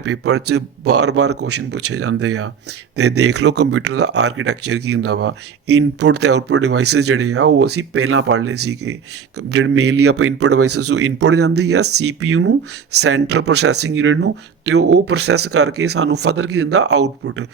ਪੇਪਰ 'ਚ ਬਾਰ-ਬਾਰ ਕੁਐਸਚਨ ਪੁੱਛੇ ਜਾਂਦੇ ਆ। ਤੇ ਦੇਖ ਲਓ ਕੰਪਿਊਟਰ ਦਾ ਆਰਕੀਟੈਕਚਰ ਕੀ ਹੁੰਦਾ ਵਾ। ਇਨਪੁਟ ਤੇ ਆਊਟਪੁੱਟ ਡਿਵਾਈਸਿਸ ਜਿਹੜੇ ਆ ਉਹ ਅਸੀਂ ਪਹਿਲਾਂ ਪੜ੍ਹ ਲਏ ਸੀਗੇ। ਜਿਹੜੇ ਮੇਨਲੀ ਆਪਾਂ ਇਨਪੁਟ ਡਿਵਾਈਸਿਸ ਨੂੰ ਇਨਪੁਟ ਜਾਂਦੀ ਆ CPU ਨੂੰ, ਸੈਂਟਰਲ ਪ੍ਰੋਸੈਸਿੰਗ ਯੂਨਿਟ ਨੂੰ, ਤੇ ਉਹ ਪ੍ਰੋਸੈਸ ਕਰਕੇ ਸਾਨੂੰ ਫਰਦਰ ਕੀ ਦਿੰਦਾ, ਆਊਟਪੁੱਟ।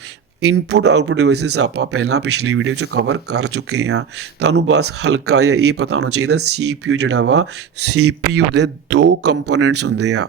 ਇਨਪੁਟ ਆਊਟਪੁੱਟ ਡਿਵਾਈਸਿਸ ਆਪਾਂ ਪਹਿਲਾਂ ਪਿਛਲੀ ਵੀਡੀਓ 'ਚ ਕਵਰ ਕਰ ਚੁੱਕੇ ਹਾਂ। ਤੁਹਾਨੂੰ ਬਸ ਹਲਕਾ ਜਿਹਾ ਇਹ ਪਤਾ ਹੋਣਾ ਚਾਹੀਦਾ CPU ਜਿਹੜਾ ਵਾ, CPU ਦੇ ਦੋ ਕੰਪੋਨੈਂਟਸ ਹੁੰਦੇ ਆ।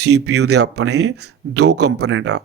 CPU ਦੇ ਆਪਣੇ ਦੋ ਕੰਪੋਨੈਂਟ ਆ।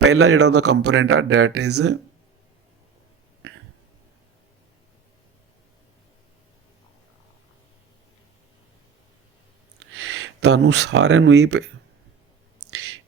ਪਹਿਲਾ ਜਿਹੜਾ ਉਹਦਾ ਕੰਪੋਨੈਂਟ ਆ ਡੈਟ ਇਜ਼ ਤੁਹਾਨੂੰ ਸਾਰਿਆਂ ਨੂੰ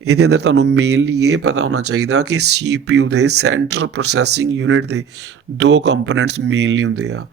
ਇਹਦੇ ਅੰਦਰ ਤੁਹਾਨੂੰ ਮੇਨਲੀ ਇਹ ਪਤਾ ਹੋਣਾ ਚਾਹੀਦਾ ਕਿ CPU ਦੇ ਸੈਂਟਰਲ ਪ੍ਰੋਸੈਸਿੰਗ ਯੂਨਿਟ ਦੇ ਦੋ ਕੰਪੋਨੈਂਟਸ ਮੇਨਲੀ ਹੁੰਦੇ ਆ।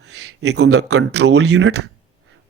ਇੱਕ ਹੁੰਦਾ ਕੰਟਰੋਲ ਯੂਨਿਟ,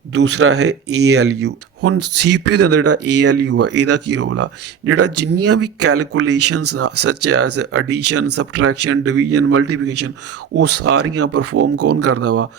ਦੂਸਰਾ ਹੈ ALU। ਹੁਣ CPU ਦੇ ਅੰਦਰ ਜਿਹੜਾ ALU ਆ ਇਹਦਾ ਕੀ ਰੋਲ ਆ, ਜਿਹੜਾ ਜਿੰਨੀਆਂ ਵੀ ਕੈਲਕੂਲੇਸ਼ਨਸ ਆ ਸੱਚ ਐਜ਼ ਐਡੀਸ਼ਨ, ਸਬਟਰੈਕਸ਼ਨ, ਡਿਵੀਜ਼ਨ, ਮਲਟੀਪਲੀਕੇਸ਼ਨ, ਉਹ ਸਾਰੀਆਂ ਪਰਫੋਰਮ ਕੌਣ ਕਰਦਾ ਵਾ,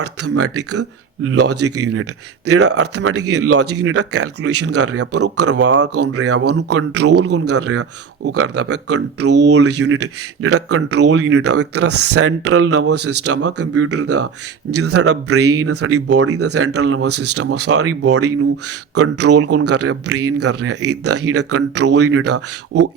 ਅਰਥਮੈਟਿਕ ਲੌਜਿਕ ਯੂਨਿਟ। ਤੇ ਜਿਹੜਾ ਅਰਥਮੈਟਿਕ ਲੌਜਿਕ ਯੂਨਿਟ ਆ ਕੈਲਕੂਲੇਸ਼ਨ ਕਰ ਰਿਹਾ, ਪਰ ਉਹ ਕਰਵਾ ਕੌਣ ਰਿਹਾ ਵਾ, ਉਹਨੂੰ ਕੰਟਰੋਲ ਕੌਣ ਕਰ ਰਿਹਾ, ਉਹ ਕਰਦਾ ਪਿਆ ਕੰਟਰੋਲ ਯੂਨਿਟ। ਜਿਹੜਾ ਕੰਟਰੋਲ ਯੂਨਿਟ ਆ ਉਹ ਇੱਕ ਤਰ੍ਹਾਂ ਸੈਂਟਰਲ ਨਰਵਸ ਸਿਸਟਮ ਆ ਕੰਪਿਊਟਰ ਦਾ। ਜਿੱਦਾਂ ਸਾਡਾ ਬ੍ਰੇਨ, ਸਾਡੀ ਬੋਡੀ ਦਾ ਸੈਂਟਰਲ ਨਰਵਸ ਸਿਸਟਮ ਆ, ਸਾਰੀ ਬੋਡੀ ਨੂੰ ਕੰਟਰੋਲ ਕੌਣ ਕਰ ਰਿਹਾ, ਬ੍ਰੇਨ ਕਰ ਰਿਹਾ। ਇੱਦਾਂ ਹੀ ਜਿਹੜਾ ਕੰਟਰੋਲ ਯੂਨਿਟ ਆ ਉਹ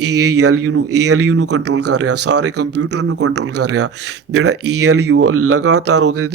ALU ਨੂੰ ਕੰਟਰੋਲ ਕਰ ਰਿਹਾ, ਸਾਰੇ ਕੰਪਿਊਟਰ ਨੂੰ ਕੰਟਰੋਲ ਕਰ ਰਿਹਾ। ਜਿਹੜਾ ALU ਆ ਲਗਾਤਾਰ ਉਹਦੇ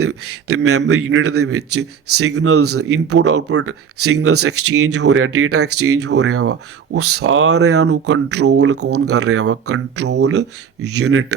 ਤੇ ਮੈਮਰੀ ਯੂਨਿਟ ਦੇ ਵਿੱਚ signals, input output signals exchange ਹੋ ਰਿਹਾ, ਡੇਟਾ ਐਕਸਚੇਂਜ ਹੋ ਰਿਹਾ ਵਾ, ਉਹ ਸਾਰਿਆਂ ਨੂੰ ਕੰਟਰੋਲ ਕੌਣ ਕਰ ਰਿਹਾ ਵਾ, ਕੰਟਰੋਲ ਯੂਨਿਟ।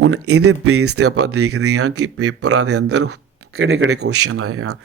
ਹੁਣ ਇਹਦੇ ਬੇਸ ਤੇ ਆਪਾਂ ਦੇਖਦੇ ਹਾਂ ਕਿ ਪੇਪਰਾਂ ਦੇ ਅੰਦਰ ਕਿਹੜੇ ਕੁਐਸਚਨ ਆਏ ਆ।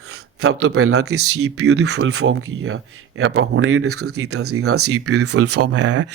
ਸਭ ਤੋਂ ਪਹਿਲਾਂ ਕਿ CPU ਦੀ ਫੁੱਲ ਫਾਰਮ ਕੀ ਆ, ਇਹ ਆਪਾਂ ਹੁਣੇ ਡਿਸਕਸ ਕੀਤਾ ਸੀਗਾ। CPU ਦੀ ਫੁੱਲ ਫਾਰਮ ਹੈ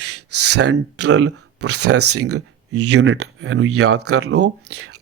ਸੈਂਟਰਲ ਪ੍ਰੋਸੈਸਿੰਗ ਯੂਨਿਟ, ਇਹਨੂੰ ਯਾਦ ਕਰ ਲਓ।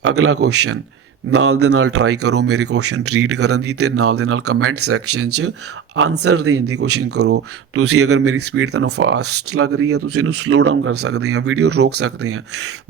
ਅਗਲਾ ਕੁਐਸਚਨ ਨਾਲ ਦੇ ਨਾਲ ਟਰਾਈ ਕਰੋ ਮੇਰੇ ਕੁਐਸਚਨ ਰੀਡ ਕਰਨ ਦੀ, ਤੇ ਨਾਲ ਦੇ ਨਾਲ ਕਮੈਂਟ ਸੈਕਸ਼ਨ 'ਚ ਆਨਸਰ ਦੇਣ ਦੀ ਕੋਸ਼ਿਸ਼ ਕਰੋ। ਤੁਸੀਂ ਅਗਰ ਮੇਰੀ ਸਪੀਡ ਤੁਹਾਨੂੰ ਫਾਸਟ ਲੱਗ ਰਹੀ ਹੈ ਤੁਸੀਂ ਇਹਨੂੰ ਸਲੋ ਡਾਊਨ ਕਰ ਸਕਦੇ ਆ, ਵੀਡੀਓ ਰੋਕ ਸਕਦੇ ਆ।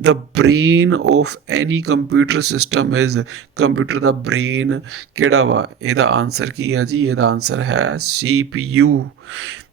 The brain of any computer system is, computer ਦਾ ਬ੍ਰੇਨ ਕਿਹੜਾ ਵਾ, ਇਹਦਾ ਆਨਸਰ ਕੀ ਹੈ ਜੀ, ਇਹਦਾ ਆਨਸਰ ਹੈ CPU।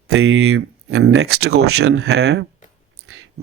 ਤੇ ਨੈਕਸਟ ਕੁਐਸਚਨ ਹੈ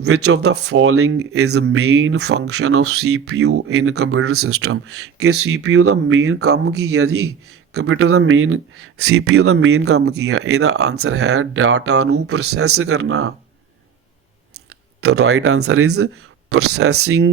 which of the following is main function of CPU in computer system कि CPU ਦਾ ਮੇਨ ਕੰਮ ਕੀ ਹੈ ਜੀ ਕੰਪਿਊਟਰ ਦਾ ਮੇਨ CPU ਦਾ ਮੇਨ ਕੰਮ ਕੀ ਹੈ ਇਹਦਾ ਆਨਸਰ ਹੈ ਡਾਟਾ ਨੂੰ ਪ੍ਰੋਸੈਸ ਕਰਨਾ The right answer is processing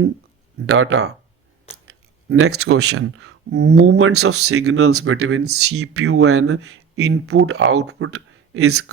data. Next question. Movements of signals between CPU and input output is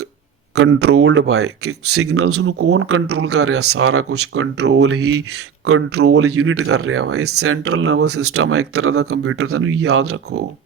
controlled by कि signals ਨੂੰ ਕੌਣ ਕੰਟਰੋਲ ਕਰ ਰਿਹਾ ਸਾਰਾ ਕੁਝ ਕੰਟਰੋਲ ਹੀ ਕੰਟਰੋਲ ਯੂਨਿਟ ਕਰ ਰਿਹਾ ਵਾ ਇਹ ਸੈਂਟਰਲ ਨਰਵਸ ਸਿਸਟਮ ਹੈ ਇੱਕ ਤਰ੍ਹਾਂ ਦਾ ਕੰਪਿਊਟਰ ਤੁਹਾਨੂੰ ਯਾਦ ਰੱਖੋ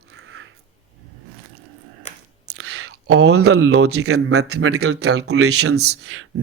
all the logic and mathematical calculations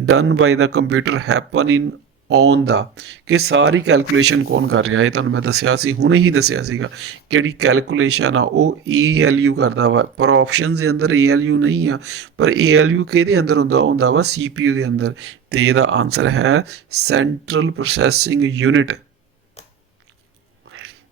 done by the computer happen in on the ਕਿ ਸਾਰੀ ਕੈਲਕੂਲੇਸ਼ਨ ਕੌਣ ਕਰ ਰਿਹਾ ਇਹ ਤੁਹਾਨੂੰ ਮੈਂ ਦੱਸਿਆ ਸੀ ਹੁਣੇ ਹੀ ਦੱਸਿਆ ਸੀਗਾ ਕਿਹੜੀ ਕੈਲਕੂਲੇਸ਼ਨ ਆ ਉਹ ALU ਕਰਦਾ ਵਾ ਪਰ ਆਪਸ਼ਨਸ ਦੇ ਅੰਦਰ ALU ਨਹੀਂ ਆ ਪਰ ALU ਕਿਹਦੇ ਅੰਦਰ ਹੁੰਦਾ ਵਾ CPU ਦੇ ਅੰਦਰ ਤੇ ਇਹਦਾ ਆਨਸਰ ਹੈ ਸੈਂਟਰਲ ਪ੍ਰੋਸੈਸਿੰਗ ਯੂਨਿਟ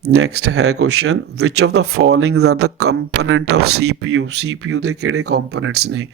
Next है question which of the following are the component of CPU ਦੇ ਕਿਹੜੇ components ਨੇ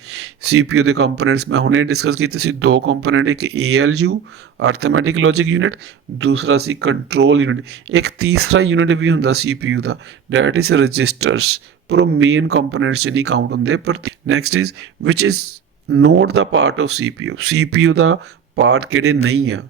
CPU ਦੇ components ਮੈਂ ਹੁਣੇ ਡਿਸਕਸ ਕੀਤੇ ਸੀ ਦੋ component ਇੱਕ ALU arithmetic logic unit ਦੂਸਰਾ ਸੀ control unit ਇੱਕ ਤੀਸਰਾ unit ਵੀ ਹੁੰਦਾ CPU the that is registers ਪਰ ਉਹ main components ਚ ਨਹੀਂ count ਹੁੰਦੇ ਪਰ next is which is not the part of CPU the part ਕਿਹੜੇ ਨਹੀਂ ਆ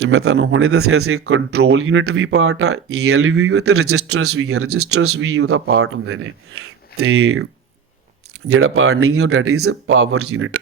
ਤੇ ਮੈਂ ਤੁਹਾਨੂੰ ਹੁਣੇ ਦੱਸਿਆ ਸੀ ਕੰਟਰੋਲ ਯੂਨਿਟ ਵੀ ਪਾਰਟ ਆ ALU ਵੀ ਹੈ ਤੇ ਰਜਿਸਟਰਸ ਵੀ ਹੈ ਰਜਿਸਟਰਸ ਵੀ ਉਹਦਾ ਪਾਰਟ ਹੁੰਦੇ ਨੇ ਤੇ ਜਿਹੜਾ ਪਾਰਟ ਨਹੀਂ ਹੈ ਉਹ that is power unit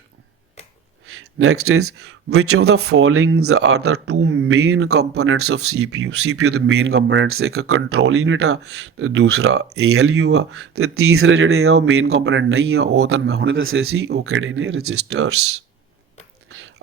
next is which of the followings are the two main components of CPU ਦੇ ਮੇਨ ਕੰਪੋਨੈਂਟਸ ਇੱਕ ਕੰਟਰੋਲ ਯੂਨਿਟ ਆ ਤੇ ਦੂਸਰਾ ALU ਆ ਤੇ ਤੀਸਰੇ ਜਿਹੜੇ ਆ ਉਹ ਮੇਨ ਕੰਪੋਨੈਂਟ ਨਹੀਂ ਆ ਉਹ ਤੁਹਾਨੂੰ ਮੈਂ ਹੁਣੇ ਦੱਸੇ ਸੀ ਉਹ ਕਿਹੜੇ ਨੇ ਰਜਿਸਟਰਸ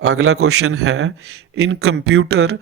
अगला क्वेश्चन है इन computer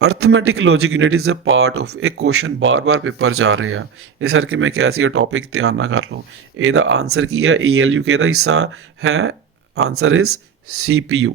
arithmetic logic unit is a part of एक क्वेश्चन बार बार पेपर जा रहे हैं इस करके मैं क्या सी टॉपिक ध्यान ना कर लो ਇਹਦਾ आंसर की है ALU ਕਿਹਦਾ ਹਿੱਸਾ है answer is CPU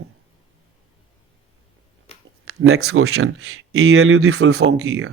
next question ALU the full form की है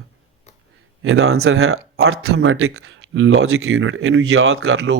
ਇਹਦਾ आंसर है अर्थमैटिक लॉजिक यूनिट ਇਹਨੂੰ याद कर लो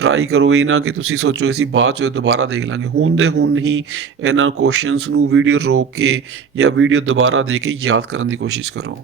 ਟਰਾਈ ਕਰੋ ਇਹ ਨਾ ਕਿ ਤੁਸੀਂ ਸੋਚੋ ਅਸੀਂ ਬਾਅਦ 'ਚ ਦੁਬਾਰਾ ਦੇਖ ਲਾਂਗੇ ਹੁਣ ਦੇ ਹੁਣ ਹੀ ਇਹਨਾਂ ਕੁਐਸਚਨਸ ਨੂੰ ਵੀਡੀਓ ਰੋਕ ਕੇ ਜਾਂ ਵੀਡੀਓ ਦੁਬਾਰਾ ਦੇ ਕੇ ਯਾਦ ਕਰਨ ਦੀ ਕੋਸ਼ਿਸ਼ ਕਰੋ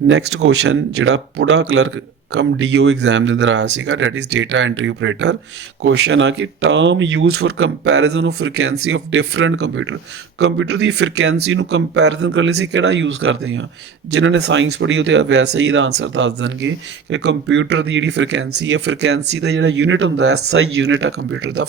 ਨੈਕਸਟ ਕੁਐਸਚਨ ਜਿਹੜਾ ਪੁੜਾ ਕਲਰਕ कम DO एग्जाम ਦੇ ਅੰਦਰ ਆਇਆ ਸੀਗਾ that is data entry operator question ਆ ਕਿ term use for comparison of frequency of different computer ਦੀ ਫ੍ਰੀਕੁਐਂਸੀ ਨੂੰ ਕੰਪੈਰੀਜ਼ਨ ਕਰਨ ਲਈ ਅਸੀਂ ਕਿਹੜਾ ਯੂਜ਼ ਕਰਦੇ ਹਾਂ ਜਿਨ੍ਹਾਂ ਨੇ ਸਾਇੰਸ ਪੜ੍ਹੀ ਉਹ ਤੇ ਵੈਸੇ ਹੀ ਇਹਦਾ ਆਨਸਰ ਦੱਸ ਦੇਣਗੇ ਕਿ ਕੰਪਿਊਟਰ ਦੀ ਜਿਹੜੀ ਫ੍ਰੀਕੁਐਂਸੀ ਦਾ ਜਿਹੜਾ ਯੂਨਿਟ ਹੁੰਦਾ SI ਯੂਨਿਟ ਆ ਕੰਪਿਊਟਰ ਦਾ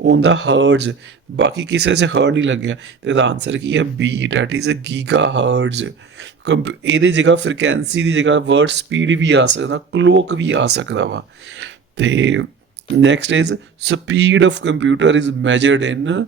ਉਹ ਹੁੰਦਾ ਹਰਟਜ਼ ਬਾਕੀ ਕਿਸੇ 'ਚ ਹਰਟ ਨਹੀਂ ਲੱਗਿਆ ਤੇ ਇਹਦਾ ਆਨਸਰ ਕੀ ਹੈ B ਡੈਟ ਇਜ਼ ਗੀਗਾ ਹਰਟਜ਼ ਇਹਦੀ ਜਗ੍ਹਾ ਫ੍ਰੀਕੁਐਂਸੀ ਦੀ ਜਗ੍ਹਾ ਵਰਡ ਸਪੀਡ ਵੀ ਆ ਸਕਦਾ ਕਲੋਕ ਵੀ ਆ ਸਕਦਾ ਵਾ ਤੇ next is speed of computer is measured in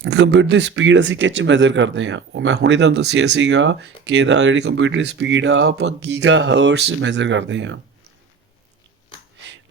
computer ਦੀ ਸਪੀਡ ਅਸੀਂ ਕਿਹ 'ਚ ਮੈਜ਼ਰ ਕਰਦੇ ਹਾਂ ਉਹ ਮੈਂ ਹੁਣੇ ਤੁਹਾਨੂੰ ਦੱਸਿਆ ਸੀਗਾ ਕਿ ਇਹਦਾ ਜਿਹੜੀ ਕੰਪਿਊਟਰ ਦੀ ਸਪੀਡ ਆ ਆਪਾਂ ਗੀਗਾ ਹਰਟਜ਼ 'ਚ ਮੈਜ਼ਰ ਕਰਦੇ ਹਾਂ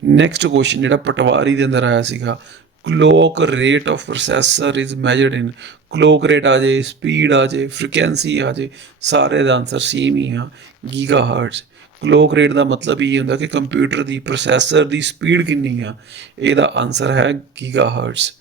ਨੈਕਸਟ ਕੁਐਸਚਨ ਜਿਹੜਾ ਪਟਵਾਰੀ ਦੇ ਅੰਦਰ ਆਇਆ ਸੀਗਾ clock rate of processor is measured in clock rate आ जाए speed आ जाए frequency आ जाए सारे ਦਾ आंसर सेम ही आ गीगाहर्ट्ज clock rate ਦਾ ਮਤਲਬ ਇਹ ਹੁੰਦਾ ਕਿ ਕੰਪਿਊਟਰ ਦੀ ਪ੍ਰੋਸੈਸਰ ਦੀ ਸਪੀਡ ਕਿੰਨੀ ਆ ਇਹਦਾ ਆਨਸਰ ਹੈ ਗੀਗਾਹਰਟਜ਼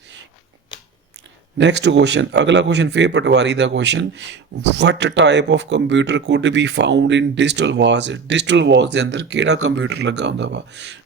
नेक्स्ट क्वेश्चन अगला क्वेश्चन फिर पटवारी का question what type of computer could be found in digital watch के अंदर केड़ा कंप्यूटर लगा होंदा वा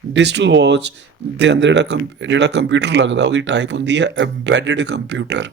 डिजिटल वॉच के अंदर जेड़ा कंप्यूटर लगता उसकी टाइप होंदी है एम्बेडेड कंप्यूटर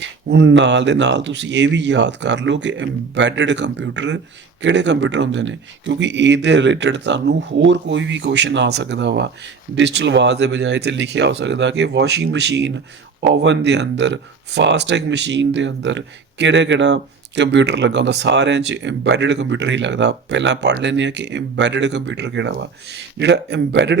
ਹੁਣ ਨਾਲ ਦੇ ਨਾਲ ਤੁਸੀਂ ਇਹ ਵੀ ਯਾਦ ਕਰ ਲਓ ਕਿ ਐਮਬੈਡਡ ਕੰਪਿਊਟਰ ਕਿਹੜੇ ਕੰਪਿਊਟਰ ਹੁੰਦੇ ਨੇ ਕਿਉਂਕਿ ਇਹਦੇ ਰਿਲੇਟਡ ਤੁਹਾਨੂੰ ਹੋਰ ਕੋਈ ਵੀ ਕੁਐਸਚਨ ਆ ਸਕਦਾ ਵਾ ਡਿਜੀਟਲ ਆਵਾਜ਼ ਦੇ ਬਜਾਏ ਤੇ ਲਿਖਿਆ ਹੋ ਸਕਦਾ ਕਿ ਵਾਸ਼ਿੰਗ ਮਸ਼ੀਨ ਓਵਨ ਦੇ ਅੰਦਰ ਫਾਸਟੈਗ ਮਸ਼ੀਨ ਦੇ ਅੰਦਰ ਕਿਹੜਾ ਕੰਪਿਊਟਰ ਲੱਗਾ ਹੁੰਦਾ ਸਾਰਿਆਂ 'ਚ ਐਮਬੈਡਡ ਕੰਪਿਊਟਰ ਹੀ ਲੱਗਦਾ ਪਹਿਲਾਂ ਪੜ੍ਹ ਲੈਂਦੇ ਹਾਂ ਕਿ ਐਮਬੈਡਡ ਕੰਪਿਊਟਰ ਕਿਹੜਾ ਵਾ ਜਿਹੜਾ ਐਮਬੈਡਡ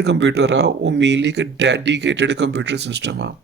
ਕੰਪਿਊਟਰ ਆ ਉਹ ਮੇਨਲੀ ਇੱਕ ਡੈਡੀਕੇਟਡ ਕੰਪਿਊਟਰ ਸਿਸਟਮ ਆ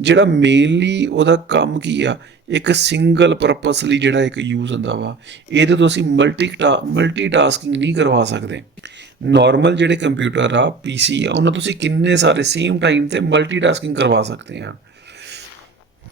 ਜਿਹੜਾ ਮੇਨਲੀ ਉਹਦਾ ਕੰਮ ਕੀ ਆ ਇੱਕ ਸਿੰਗਲ ਪਰਪਸ ਲਈ ਜਿਹੜਾ ਇੱਕ ਯੂਜ਼ ਹੁੰਦਾ ਵਾ ਇਹਦੇ ਤੋਂ ਅਸੀਂ ਮਲਟੀਟਾਸਕਿੰਗ ਨਹੀਂ ਕਰਵਾ ਸਕਦੇ ਨੋਰਮਲ ਜਿਹੜੇ ਕੰਪਿਊਟਰ ਆ PC ਆ ਉਹਨਾਂ ਤੁਸੀਂ ਕਿੰਨੇ ਸਾਰੇ ਸੇਮ ਟਾਈਮ ਤੇ ਮਲਟੀਟਾਸਕਿੰਗ ਕਰਵਾ ਸਕਦੇ ਆ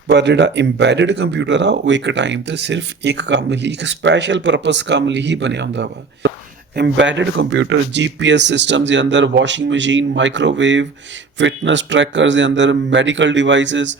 पर जो इंबैडेड कंप्यूटर आ वो एक टाइम तो सिर्फ एक काम ही एक स्पैशल परपस काम लिए ही बनया होंदा वा इंबैडेड कंप्यूटर GPS सिस्टम के अंदर washing machine microwave fitness trackers के अंदर मैडिकल डिवाइसेस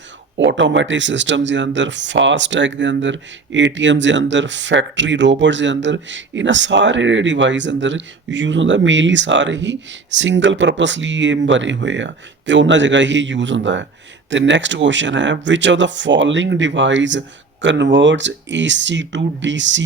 ਆਟੋਮੈਟਿਕ ਸਿਸਟਮਸ ਦੇ ਅੰਦਰ, ਫਾਸਟੈਗ ਦੇ ਅੰਦਰ, ATMs ਦੇ ਅੰਦਰ, ਫੈਕਟਰੀ ਰੋਬੋਟਸ ਦੇ ਅੰਦਰ, ਇਹਨਾਂ ਸਾਰੇ ਡਿਵਾਈਸ ਅੰਦਰ ਯੂਜ਼ ਹੁੰਦਾ। ਮੇਨਲੀ ਸਾਰੇ ਹੀ ਸਿੰਗਲ ਪਰਪਸ ਲਈ ਇਹ ਬਣੇ ਹੋਏ ਆ ਤੇ ਉਹਨਾਂ ਜਗ੍ਹਾ ਹੀ ਯੂਜ਼ ਹੁੰਦਾ ਹੈ। ਤੇ ਨੈਕਸਟ ਕੁਐਸਚਨ ਹੈ, which of the following device converts AC to DC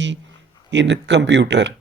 in computer.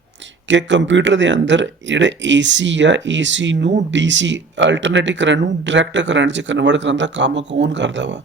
ਕਿ ਕੰਪਿਊਟਰ ਦੇ ਅੰਦਰ ਜਿਹੜੇ AC ਆ, AC ਨੂੰ DC ਅਲਟਰਨੇਟਿਵ ਕਰੰਟ ਨੂੰ ਡਾਇਰੈਕਟ ਕਰੰਟ 'ਚ ਕਨਵਰਟ ਕਰਨ ਦਾ ਕੰਮ ਕੌਣ ਕਰਦਾ ਵਾ?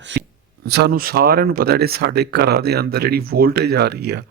ਸਾਨੂੰ ਸਾਰਿਆਂ ਨੂੰ ਪਤਾ ਜਿਹੜੇ ਸਾਡੇ ਘਰਾਂ ਦੇ ਅੰਦਰ ਜਿਹੜੀ ਵੋਲਟੇਜ ਆ ਰਹੀ ਆ,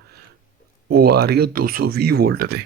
ਉਹ ਆ ਰਹੀ ਆ 220 ਵੋਲਟ ਤੇ।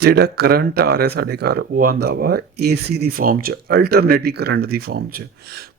ਜਿਹੜਾ ਕਰੰਟ ਆ ਰਿਹਾ ਸਾਡੇ ਘਰ ਉਹ ਆਉਂਦਾ ਵਾ AC ਦੀ ਫਾਰਮ 'ਚ, ਅਲਟਰਨੇਟਿਵ ਕਰੰਟ ਦੀ ਫਾਰਮ 'ਚ।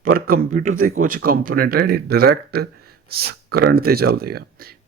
ਪਰ ਕੰਪਿਊਟਰ ਦੇ ਕੁਝ ਕੰਪੋਨੈਂਟ ਆ ਜਿਹੜੇ ਡਾਇਰੈਕਟ ਕਰੰਟ ਤੇ ਚੱਲਦੇ ਆ।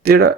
ਤੇ ਜਿਹੜਾ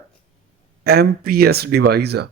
MPS ਡਿਵਾਈਸ ਆ,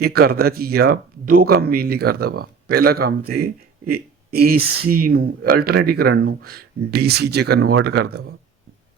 ਇਹ ਕਰਦਾ ਕੀ ਆ? ਦੋ ਕੰਮ ਮੇਨਲੀ ਕਰਦਾ ਵਾ। ਪਹਿਲਾ ਕੰਮ ਤੇ ਇਹ AC ਨੂੰ, ਅਲਟਰਨੇਟਿਵ ਕਰੰਟ ਨੂੰ DC 'ਚ ਕਨਵਰਟ ਕਰਦਾ ਵਾ।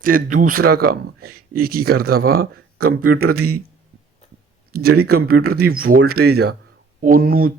ਤੇ ਦੂਸਰਾ ਕੰਮ ਇਹ ਕੀ ਕਰਦਾ ਵਾ? ਕੰਪਿਊਟਰ ਦੀ ਜਿਹੜੀ ਕੰਪਿਊਟਰ ਦੀ ਵੋਲਟੇਜ ਆ ਉਹਨੂੰ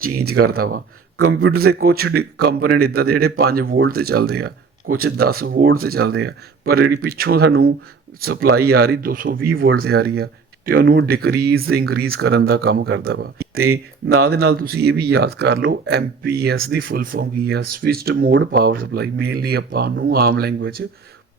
ਚੇਂਜ ਕਰਦਾ ਵਾ। ਕੰਪਿਊਟਰ ਦੇ ਕੁਛ ਕੰਪੋਨੈਂਟ ਇੱਦਾਂ ਦੇ ਜਿਹੜੇ 5 ਵੋਲਟ ਤੇ ਚੱਲਦੇ ਆ, ਕੁਛ 10 ਵੋਲਟ ਤੇ ਚੱਲਦੇ ਆ, ਪਰ ਜਿਹੜੀ ਪਿੱਛੋਂ ਸਾਨੂੰ ਸਪਲਾਈ ਆ ਰਹੀ 220 ਵੋਲਟ ਤੇ ਆ ਰਹੀ ਆ, ਤੇ ਉਹਨੂੰ ਡਿਕਰੀਜ਼ ਤੇ ਇੰਕਰੀਜ਼ ਕਰਨ ਦਾ ਕੰਮ ਕਰਦਾ ਵਾ। ਤੇ ਨਾਲ ਦੇ ਨਾਲ ਤੁਸੀਂ ਇਹ ਵੀ ਯਾਦ ਕਰ ਲਓ, MPS ਦੀ ਫੁੱਲ ਫਾਰਮ ਕੀ ਆ? Switched mode power supply. Mainly ਆਪਾਂ ਉਹਨੂੰ ਆਮ ਲੈਂਗੁਏਜ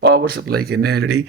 ਪਾਵਰ ਸਪਲਾਈ ਕਹਿੰਦੇ ਆ। ਜਿਹੜੀ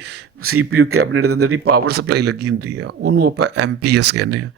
CPU ਕੈਬਨਿਟ ਦੇ ਅੰਦਰ ਜਿਹੜੀ ਪਾਵਰ ਸਪਲਾਈ ਲੱਗੀ ਹੁੰਦੀ ਆ ਉਹਨੂੰ ਆਪਾਂ MPS ਕਹਿੰਦੇ ਆ,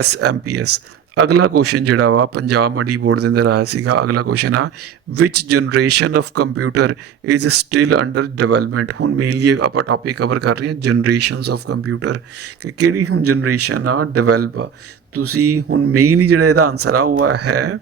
SMPS। ਅਗਲਾ ਕੁਐਸਚਨ ਜਿਹੜਾ ਵਾ ਪੰਜਾਬ ਮੰਡੀ ਬੋਰਡ ਦੇ ਅੰਦਰ ਆਇਆ ਸੀਗਾ, ਅਗਲਾ ਕੁਐਸਚਨ ਆ, which generation of computer is still under development. ਹੁਣ ਮੇਨਲੀ ਆਪਾਂ ਟੌਪਿਕ ਕਵਰ ਕਰ ਰਹੇ ਹਾਂ ਜਨਰੇਸ਼ਨਸ ਆਫ ਕੰਪਿਊਟਰ, ਕਿ ਕਿਹੜੀ ਹੁਣ ਜਨਰੇਸ਼ਨ ਆ ਡਿਵੈਲਪ ਆ। ਤੁਸੀਂ ਹੁਣ ਮੇਨਲੀ ਜਿਹੜਾ ਇਹਦਾ ਆਨਸਰ ਆ ਉਹ ਹੈ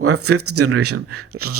5th generation.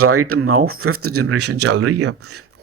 Right now 5th generation ਚੱਲ ਰਹੀ ਆ।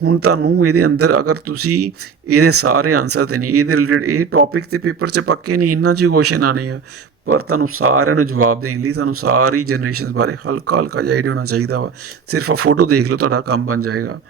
ਹੁਣ ਤੁਹਾਨੂੰ ਇਹਦੇ ਅੰਦਰ ਅਗਰ ਤੁਸੀਂ ਇਹਦੇ ਸਾਰੇ ਆਨਸਰ ਤੇ ਨਹੀਂ, ਇਹਦੇ ਰਿਲੇਟਡ ਇਹ ਟੌਪਿਕ ਤੇ ਪੇਪਰ 'ਚ ਪੱਕੇ ਨਹੀਂ, ਇਹਨਾਂ 'ਚ ਕੁਐਸਚਨ ਆਣੇ ਆ, ਪਰ ਤੁਹਾਨੂੰ ਸਾਰਿਆਂ ਨੂੰ ਜਵਾਬ ਦੇਣ ਲਈ ਤੁਹਾਨੂੰ ਸਾਰੀ ਜਨਰੇਸ਼ਨ ਬਾਰੇ ਹਲਕਾ ਹਲਕਾ ਜਿਹਾ ਆਈਡੀਆ ਹੋਣਾ ਚਾਹੀਦਾ ਵਾ। ਸਿਰਫ ਆ ਫੋਟੋ ਦੇਖ ਲਓ, ਤੁਹਾਡਾ ਕੰਮ ਬਣ ਜਾਏਗਾ।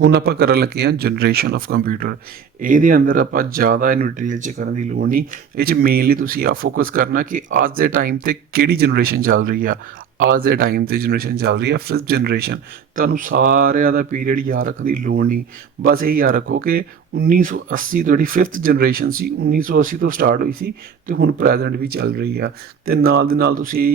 ਹੁਣ ਆਪਾਂ ਕਰਨ ਲੱਗੇ ਹਾਂ ਜਨਰੇਸ਼ਨ ਆਫ ਕੰਪਿਊਟਰ। ਇਹਦੇ ਅੰਦਰ ਆਪਾਂ ਜ਼ਿਆਦਾ ਇਹਨੂੰ ਡਿਟੇਲ 'ਚ ਕਰਨ ਦੀ ਲੋੜ ਨਹੀਂ। ਇਹ 'ਚ ਮੇਨਲੀ ਤੁਸੀਂ ਆ ਫੋਕਸ ਕਰਨਾ ਕਿ ਅੱਜ ਦੇ ਟਾਈਮ 'ਤੇ ਕਿਹੜੀ ਜਨਰੇਸ਼ਨ ਚੱਲ ਰਹੀ ਆ। ਅੱਜ ਦੇ ਟਾਈਮ 'ਤੇ ਜਨਰੇਸ਼ਨ ਚੱਲ ਰਹੀ ਆ 5th ਜਨਰੇਸ਼ਨ। ਤੁਹਾਨੂੰ ਸਾਰਿਆਂ ਦਾ ਪੀਰੀਅਡ ਯਾਦ ਰੱਖਣ ਦੀ ਲੋੜ ਨਹੀਂ, ਬਸ ਇਹ ਯਾਦ ਰੱਖੋ ਕਿ 1980 ਤੋਂ ਜਿਹੜੀ 5th ਜਨਰੇਸ਼ਨ ਸੀ 1980 ਤੋਂ ਸਟਾਰਟ ਹੋਈ ਸੀ ਅਤੇ ਹੁਣ ਪ੍ਰੈਜ਼ੈਂਟ ਵੀ ਚੱਲ ਰਹੀ ਆ। ਅਤੇ ਨਾਲ ਦੇ ਨਾਲ ਤੁਸੀਂ ਇਹ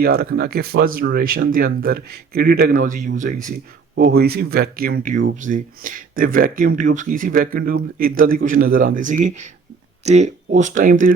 ਯਾਦ ਰੱਖਣਾ ਕਿ 1st ਜਨਰੇਸ਼ਨ ਦੇ ਅੰਦਰ ਕਿਹੜੀ ਟੈਕਨੋਲੋਜੀ ਯੂਜ਼ ਹੋਈ ਸੀ? ਉਹ ਹੋਈ ਸੀ ਵੈਕਿਊਮ ਟਿਊਬਸ ਦੀ। ਅਤੇ ਵੈਕਿਊਮ ਟਿਊਬਸ ਕੀ ਸੀ? ਵੈਕਿਊਮ ਟਿਊਬ ਇੱਦਾਂ ਦੀ ਕੁਛ ਨਜ਼ਰ ਆਉਂਦੀ ਸੀਗੀ। ਅਤੇ ਉਸ ਟਾਈਮ 'ਤੇ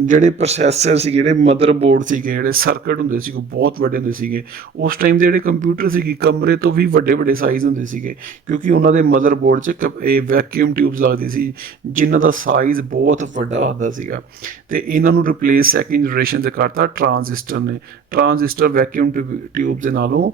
ਜਿਹੜੇ ਪ੍ਰੋਸੈਸਰ ਸੀਗੇ, ਜਿਹੜੇ ਮਦਰ ਬੋਰਡ ਸੀਗੇ, ਜਿਹੜੇ ਸਰਕਟ ਹੁੰਦੇ ਸੀ ਉਹ ਬਹੁਤ ਵੱਡੇ ਹੁੰਦੇ ਸੀਗੇ। ਉਸ ਟਾਈਮ ਦੇ ਜਿਹੜੇ ਕੰਪਿਊਟਰ ਸੀਗੇ ਕਮਰੇ ਤੋਂ ਵੀ ਵੱਡੇ ਵੱਡੇ ਸਾਈਜ਼ ਹੁੰਦੇ ਸੀਗੇ, ਕਿਉਂਕਿ ਉਹਨਾਂ ਦੇ ਮਦਰ ਬੋਰਡ 'ਚ ਇਹ ਵੈਕਿਊਮ ਟਿਊਬਸ ਲੱਗਦੀ ਸੀ ਜਿਨ੍ਹਾਂ ਦਾ ਸਾਈਜ਼ ਬਹੁਤ ਵੱਡਾ ਹੁੰਦਾ ਸੀਗਾ। ਅਤੇ ਇਹਨਾਂ ਨੂੰ ਰਿਪਲੇਸ 2nd ਜਨਰੇਸ਼ਨ 'ਤੇ ਕਰਤਾ ਟਰਾਂਜ਼ਿਸਟਰ ਨੇ। ਟਰਾਂਜ਼ਿਸਟਰ ਵੈਕਿਊਮ ਟਿਊਬ ਦੇ ਨਾਲੋਂ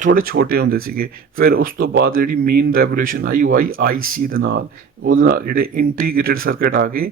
ਥੋੜ੍ਹੇ ਛੋਟੇ ਹੁੰਦੇ ਸੀਗੇ। ਫਿਰ ਉਸ ਤੋਂ ਬਾਅਦ ਜਿਹੜੀ ਮੇਨ ਰੈਵੋਲਿਊਸ਼ਨ ਆਈ ਉਹ ਆਈ IC ਦੇ ਨਾਲ। ਉਹਦੇ ਨਾਲ ਜਿਹੜੇ ਇੰਟੀਗ੍ਰੇਟਡ ਸਰਕਟ ਆ ਗਏ,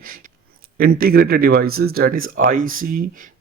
integrated devices that is IC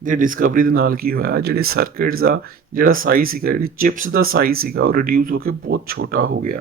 ਦੇ ਡਿਸਕਵਰੀ ਦੇ ਨਾਲ ਕੀ ਹੋਇਆ? ਜਿਹੜੇ ਸਰਕਟਸ ਆ, ਜਿਹੜਾ ਸਾਈਜ਼ ਸੀਗਾ, ਜਿਹੜੀ ਚਿਪਸ ਦਾ ਸਾਈਜ਼ ਸੀਗਾ ਉਹ ਰਿਡਿਊਸ ਹੋ ਕੇ ਬਹੁਤ ਛੋਟਾ ਹੋ ਗਿਆ।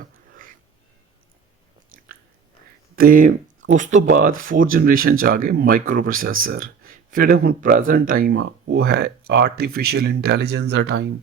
ਅਤੇ ਉਸ ਤੋਂ ਬਾਅਦ 4th ਜਨਰੇਸ਼ਨ 'ਚ ਆ ਗਏ ਮਾਈਕਰੋ ਪ੍ਰੋਸੈਸਰ। ਫਿਰ ਹੁਣ ਪ੍ਰੈਜ਼ੈਂਟ ਟਾਈਮ ਆ ਉਹ ਹੈ ਆਰਟੀਫਿਸ਼ੀਅਲ ਇੰਟੈਲੀਜੈਂਸ ਦਾ ਟਾਈਮ,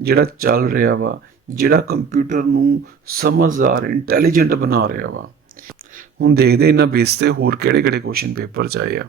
ਜਿਹੜਾ ਚੱਲ ਰਿਹਾ ਵਾ, ਜਿਹੜਾ ਕੰਪਿਊਟਰ ਨੂੰ ਸਮਝਦਾਰ ਇੰਟੈਲੀਜੈਂਟ ਬਣਾ ਰਿਹਾ ਵਾ। ਹੁਣ ਦੇਖਦੇ ਇਹਨਾਂ ਬੇਸ 'ਤੇ ਹੋਰ ਕਿਹੜੇ ਕਿਹੜੇ ਕੁਐਸਚਨ ਪੇਪਰ 'ਚ ਆਏ ਆ।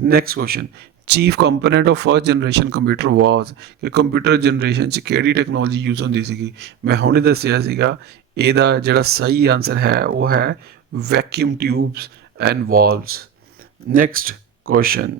Next question, chief component of 1st generation computer was. ਕਿ ਕੰਪਿਊਟਰ ਜਨਰੇਸ਼ਨ 'ਚ ਕਿਹੜੀ ਟੈਕਨੋਲੋਜੀ ਯੂਜ਼ ਹੁੰਦੀ ਸੀਗੀ? ਮੈਂ ਹੁਣੇ ਦੱਸਿਆ ਸੀਗਾ। ਇਹਦਾ ਜਿਹੜਾ ਸਹੀ ਆਨਸਰ ਹੈ ਉਹ ਹੈ vacuum tubes and valves. Next question,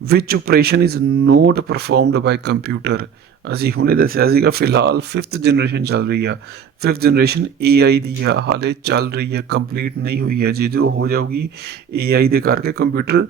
which operation is not performed by computer. ਅਸੀਂ ਹੁਣੇ ਦੱਸਿਆ ਸੀਗਾ ਫਿਲਹਾਲ 5th ਜਨਰੇਸ਼ਨ ਚੱਲ ਰਹੀ ਆ। 5th ਜਨਰੇਸ਼ਨ AI ਦੀ ਆ, ਹਾਲੇ ਚੱਲ ਰਹੀ ਹੈ, ਕੰਪਲੀਟ ਨਹੀਂ ਹੋਈ ਹੈ। ਜਦੋਂ ਹੋ ਜਾਊਗੀ AI ਦੇ ਕਰਕੇ ਕੰਪਿਊਟਰ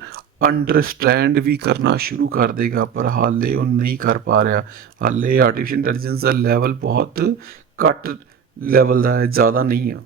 ਅੰਡਰਸਟੈਂਡ ਵੀ ਕਰਨਾ ਸ਼ੁਰੂ ਕਰ ਦੇਗਾ, ਪਰ ਹਾਲੇ ਉਹ ਨਹੀਂ ਕਰ ਪਾ ਰਿਹਾ। ਹਾਲੇ ਆਰਟੀਫਿਸ਼ੀਅਲ ਇੰਟੈਲੀਜੈਂਸ ਦਾ ਲੈਵਲ ਬਹੁਤ ਘੱਟ ਲੈਵਲ ਦਾ ਹੈ, ਜ਼ਿਆਦਾ ਨਹੀਂ ਆ।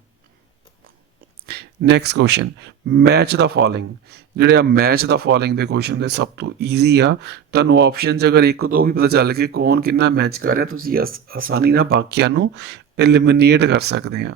Next question, match the following. ਜਿਹੜੇ ਆ ਮੈਚ ਦਾ ਫੋਲੋਇੰਗ ਦੇ ਕੁਐਸਚਨ ਦੇ ਸਭ ਤੋਂ ਈਜ਼ੀ ਆ। ਤੁਹਾਨੂੰ ਆਪਸ਼ਨ 'ਚ ਅਗਰ ਇੱਕ ਦੋ ਵੀ ਪਤਾ ਚੱਲ ਕੇ ਕੌਣ ਕਿੰਨਾ ਮੈਚ ਕਰ ਰਿਹਾ, ਤੁਸੀਂ ਆਸਾਨੀ ਨਾਲ ਬਾਕੀਆਂ ਨੂੰ ਐਲੀਮੀਨੇਟ ਕਰ ਸਕਦੇ ਆ।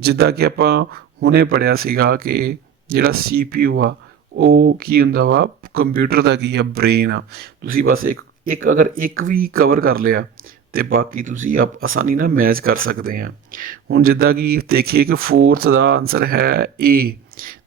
ਜਿੱਦਾਂ ਕਿ ਆਪਾਂ ਹੁਣੇ ਪੜ੍ਹਿਆ ਸੀਗਾ ਕਿ ਜਿਹੜਾ CPU ਆ ਉਹ ਕੀ ਹੁੰਦਾ ਵਾ, ਕੰਪਿਊਟਰ ਦਾ ਕੀ ਆ, ਬ੍ਰੇਨ ਆ। ਤੁਸੀਂ ਬਸ ਇੱਕ ਅਗਰ ਇੱਕ ਵੀ ਕਵਰ ਕਰ ਲਿਆ ਤੇ ਬਾਕੀ ਤੁਸੀਂ ਆਸਾਨੀ ਨਾਲ ਮੈਚ ਕਰ ਸਕਦੇ ਆ। ਹੁਣ ਜਿੱਦਾਂ ਕਿ ਦੇਖੀਏ ਕਿ ਫੋਰਥ ਦਾ ਆਨਸਰ ਹੈ ਏ,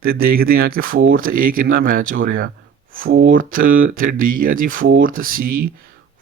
ਤੇ ਦੇਖਦੇ ਹਾਂ ਕਿ ਫੋਰਥ ਏ ਕਿੰਨਾ ਮੈਚ ਹੋ ਰਿਹਾ। ਫੋਰਥ ਤੇ ਡੀ ਆ ਜੀ, ਫੋਰਥ ਸੀ,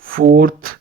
ਫੋਰਥ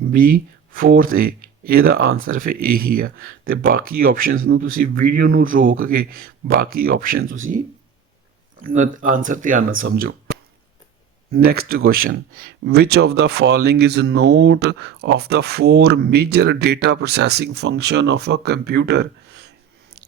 ਬੀ, ਫੋਰਥ ਏ। ਇਹਦਾ ਆਨਸਰ ਫਿਰ ਇਹੀ ਆ। ਤੇ ਬਾਕੀ ਆਪਸ਼ਨਸ ਨੂੰ ਤੁਸੀਂ ਵੀਡੀਓ ਨੂੰ ਰੋਕ ਕੇ ਬਾਕੀ ਆਪਸ਼ਨ ਤੁਸੀਂ ਆਨਸਰ ਧਿਆਨ ਨਾਲ ਸਮਝੋ। Next question, which of the following is not of the four major data processing function of a computer?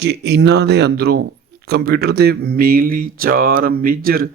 ਕਿ ਇਹਨਾਂ ਦੇ ਅੰਦਰੋਂ ਕੰਪਿਊਟਰ ਦੇ mainly 4 major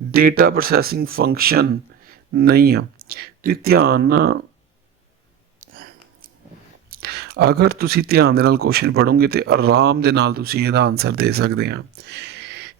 data processing function ਨਹੀਂ ਆ। ਤੁਸੀਂ ਧਿਆਨ ਨਾਲ, ਅਗਰ ਤੁਸੀਂ ਧਿਆਨ ਦੇ ਨਾਲ ਕੁਐਸਚਨ ਪੜ੍ਹੋਗੇ ਤੇ ਆਰਾਮ ਦੇ ਨਾਲ ਤੁਸੀਂ ਇਹਦਾ ਆਨਸਰ ਦੇ ਸਕਦੇ ਆ।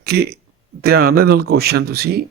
ਕਿ ਧਿਆਨ ਦੇ ਨਾਲ ਕੁਐਸਚਨ ਤੁਸੀਂ,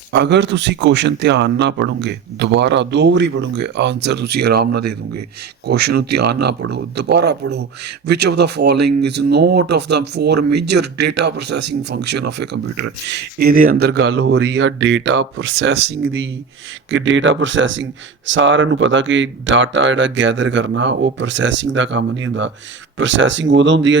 ਅਗਰ ਤੁਸੀਂ ਕੁਐਸਚਨ ਧਿਆਨ ਨਾਲ ਪੜ੍ਹੋਗੇ, ਦੁਬਾਰਾ 2 ਵਾਰੀ ਪੜ੍ਹੋਗੇ, ਆਨਸਰ ਤੁਸੀਂ ਆਰਾਮ ਨਾਲ ਦੇ ਦੋਗੇ। ਕੁਐਸਚਨ ਨੂੰ ਧਿਆਨ ਨਾਲ ਪੜ੍ਹੋ, ਦੁਬਾਰਾ ਪੜ੍ਹੋ। ਵਿਚ of the following is not of the 4 major data processing function of A computer. ਇਹਦੇ ਅੰਦਰ ਗੱਲ ਹੋ ਰਹੀ ਆ ਡੇਟਾ ਪ੍ਰੋਸੈਸਿੰਗ ਦੀ। ਕਿ ਡੇਟਾ ਪ੍ਰੋਸੈਸਿੰਗ, ਸਾਰਿਆਂ ਨੂੰ ਪਤਾ ਕਿ ਡਾਟਾ ਜਿਹੜਾ ਗੈਦਰ ਕਰਨਾ ਉਹ ਪ੍ਰੋਸੈਸਿੰਗ ਦਾ ਕੰਮ ਨਹੀਂ ਹੁੰਦਾ। ਪ੍ਰੋਸੈਸਿੰਗ ਉਦੋਂ ਹੁੰਦੀ ਹੈ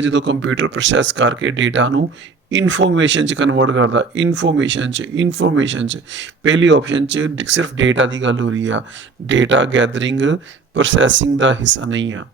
ਜਦੋਂ ਕੰਪਿਊਟਰ ਪ੍ਰੋਸੈਸ ਕਰਕੇ ਡੇਟਾ ਨੂੰ ਇਨਫੋਰਮੇਸ਼ਨ 'ਚ ਕਨਵਰਟ ਕਰਦਾ। ਇਨਫੋਰਮੇਸ਼ਨ 'ਚ ਪਹਿਲੀ ਆਪਸ਼ਨ 'ਚ ਸਿਰਫ ਡੇਟਾ ਦੀ ਗੱਲ ਹੋ ਰਹੀ ਆ। ਡੇਟਾ ਗੈਦਰਿੰਗ ਪ੍ਰੋਸੈਸਿੰਗ ਦਾ ਹਿੱਸਾ ਨਹੀਂ ਆ।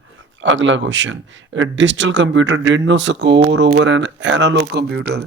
ਅਗਲਾ question, digital computer did no score over an analogue computer.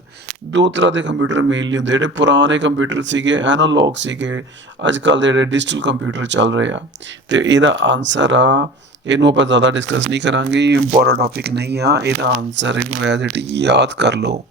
2 ਤਰ੍ਹਾਂ ਦੇ ਕੰਪਿਊਟਰ ਮੇਨਲੀ ਹੁੰਦੇ, ਜਿਹੜੇ ਪੁਰਾਣੇ ਕੰਪਿਊਟਰ ਸੀਗੇ ਐਨਾਲੌਗ ਸੀਗੇ, ਅੱਜ ਕੱਲ੍ਹ ਦੇ ਜਿਹੜੇ ਡਿਜੀਟਲ ਕੰਪਿਊਟਰ ਚੱਲ ਰਹੇ ਆ। ਤੇ ਇਹਦਾ ਆਨਸਰ ਆ, ਇਹਨੂੰ ਆਪਾਂ ਜ਼ਿਆਦਾ ਡਿਸਕਸ ਨਹੀਂ ਕਰਾਂਗੇ, ਇੰਪੋਰਟੈਂਟ ਟੌਪਿਕ ਨਹੀਂ ਆ। ਇਹਦਾ ਆਨਸਰ ਇਹਨੂੰ ਐਜ਼ ਇਟ ਯਾਦ ਕਰ ਲਓ।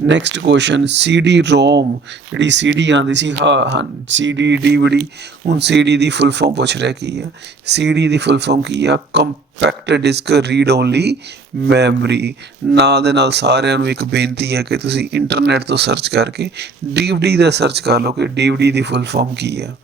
ਨੈਕਸਟ ਕੁਐਸਚਨ, ਸੀ ਡੀ ਰੋਮ, ਜਿਹੜੀ ਸੀ ਡੀ ਆਉਂਦੀ ਸੀ, ਹਾਂ ਸੀ ਡੀ DVD, ਹੁਣ ਸੀ ਡੀ ਦੀ ਫੁੱਲ ਫਾਰਮ ਪੁੱਛ ਰਿਹਾ ਕੀ ਆ। ਸੀ ਡੀ ਦੀ ਫੁੱਲ ਫਾਰਮ ਕੀ ਆ? Compact disc read only memory. ਨਾਲ ਦੇ ਨਾਲ ਸਾਰਿਆਂ ਨੂੰ ਇੱਕ ਬੇਨਤੀ ਹੈ ਕਿ ਤੁਸੀਂ ਇੰਟਰਨੈਟ ਤੋਂ ਸਰਚ ਕਰਕੇ DVD ਦਾ ਸਰਚ ਕਰ ਲਓ ਕਿ DVD ਦੀ ਫੁੱਲ ਫਾਰਮ ਕੀ ਆ।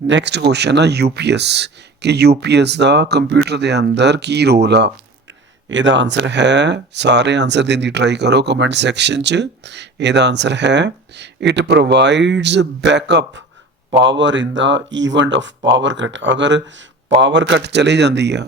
ਨੈਕਸਟ ਕੁਐਸਚਨ ਆ UPS, ਕਿ UPS ਦਾ ਕੰਪਿਊਟਰ ਦੇ ਅੰਦਰ ਕੀ ਰੋਲ ਆ। ਇਹਦਾ ਆਨਸਰ ਹੈ, ਸਾਰੇ ਆਨਸਰ ਦੇਣ ਦੀ ਟਰਾਈ ਕਰੋ ਕਮੈਂਟ ਸੈਕਸ਼ਨ 'ਚ। ਇਹਦਾ ਆਨਸਰ ਹੈ, it provides backup power in the event of power cut. ਅਗਰ ਪਾਵਰ ਕੱਟ ਚਲੀ ਜਾਂਦੀ ਆ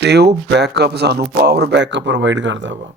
ਤੇ ਉਹ ਬੈਕਅਪ, ਸਾਨੂੰ ਪਾਵਰ ਬੈਕਅਪ ਪ੍ਰੋਵਾਈਡ ਕਰਦਾ ਵਾ।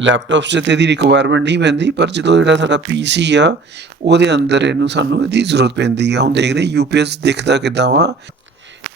ਲੈਪਟਾਪਸ 'ਚ ਤੇ ਇਹਦੀ ਰਿਕੁਆਇਰਮੈਂਟ ਨਹੀਂ ਪੈਂਦੀ, ਪਰ ਜਦੋਂ ਜਿਹੜਾ ਸਾਡਾ PC ਆ ਉਹਦੇ ਅੰਦਰ ਸਾਨੂੰ ਇਹਦੀ ਜ਼ਰੂਰਤ ਪੈਂਦੀ ਆ। ਹੁਣ ਦੇਖਦੇ UPS ਦਿਖਦਾ ਕਿੱਦਾਂ ਵਾ।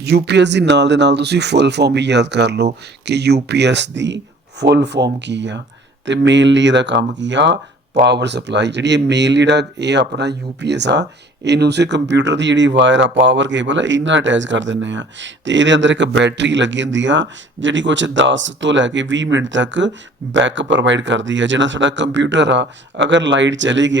UPS ਦੀ ਨਾਲ ਦੇ ਨਾਲ ਤੁਸੀਂ ਫੁੱਲ ਫਾਰਮ ਵੀ ਯਾਦ ਕਰ ਲਓ ਕਿ UPS ਦੀ ਫੁੱਲ ਫਾਰਮ ਕੀ ਆ। ਤੇ ਮੇਨਲੀ ਇਹਦਾ ਕੰਮ ਕੀ ਆ? Power supply. ਜਿਹੜੀ ਇਹ ਮੇਨਲੀ ਜਿਹੜਾ ਇਹ ਆਪਣਾ UPS ਆ, ਇਹਨੂੰ ਉਸੇ ਕੰਪਿਊਟਰ ਦੀ ਜਿਹੜੀ ਵਾਇਰ ਆ, ਪਾਵਰ ਕੇਬਲ ਆ, ਇਹਨਾਂ ਅਟੈਚ ਕਰ ਦਿੰਦੇ ਆ। ਤੇ ਇਹਦੇ ਅੰਦਰ ਇੱਕ ਬੈਟਰੀ ਲੱਗੀ ਹੁੰਦੀ ਆ ਜਿਹੜੀ ਕੁਛ 10 ਤੋਂ ਲੈ ਕੇ 20 ਮਿੰਟ ਤੱਕ ਬੈਕਅਪ ਪ੍ਰੋਵਾਈਡ ਕਰਦੀ ਆ। ਜਿਹੜਾ ਸਾਡਾ ਕੰਪਿਊਟਰ ਆ, ਅਗਰ ਲਾਈਟ ਚਲੇਗੀ,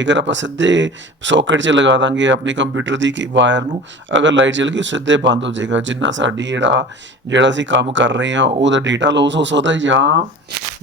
ਅਗਰ ਆਪਾਂ ਸਿੱਧੇ ਸੌਕਟ 'ਚ ਲਗਾ ਦਾਂਗੇ ਆਪਣੇ ਕੰਪਿਊਟਰ ਦੀ ਵਾਇਰ ਨੂੰ, ਅਗਰ ਲਾਈਟ ਚਲ ਗਈ ਉਹ ਸਿੱਧੇ ਬੰਦ ਹੋ ਜਾਏਗਾ। ਜਿੰਨਾ ਸਾਡੀ ਜਿਹੜਾ ਅਸੀਂ ਕੰਮ ਕਰ ਰਹੇ ਹਾਂ ਉਹਦਾ ਡੇਟਾ ਲੋਸ ਹੋ ਸਕਦਾ,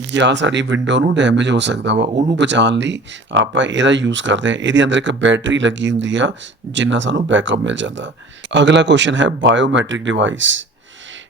ਜਾਂ ਸਾਡੀ ਵਿੰਡੋ ਨੂੰ ਡੈਮੇਜ ਹੋ ਸਕਦਾ ਵਾ। ਉਹਨੂੰ ਬਚਾਉਣ ਲਈ ਆਪਾਂ ਇਹਦਾ ਯੂਜ਼ ਕਰਦੇ ਹਾਂ। ਇਹਦੇ ਅੰਦਰ ਇੱਕ ਬੈਟਰੀ ਲੱਗੀ ਹੁੰਦੀ ਆ ਜਿੰਨਾ ਸਾਨੂੰ ਬੈਕਅਪ ਮਿਲ ਜਾਂਦਾ। ਅਗਲਾ ਕੁਐਸਚਨ ਹੈ ਬਾਇਓਮੈਟ੍ਰਿਕ ਡਿਵਾਈਸ,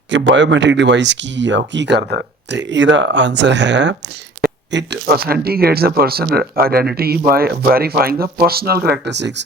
ਕਿ ਬਾਇਓਮੈਟ੍ਰਿਕ ਡਿਵਾਈਸ ਕੀ ਆ, ਉਹ ਕੀ ਕਰਦਾ। ਤੇ ਇਹਦਾ ਆਨਸਰ ਹੈ, it authenticates a person identity by verifying the personal characteristics।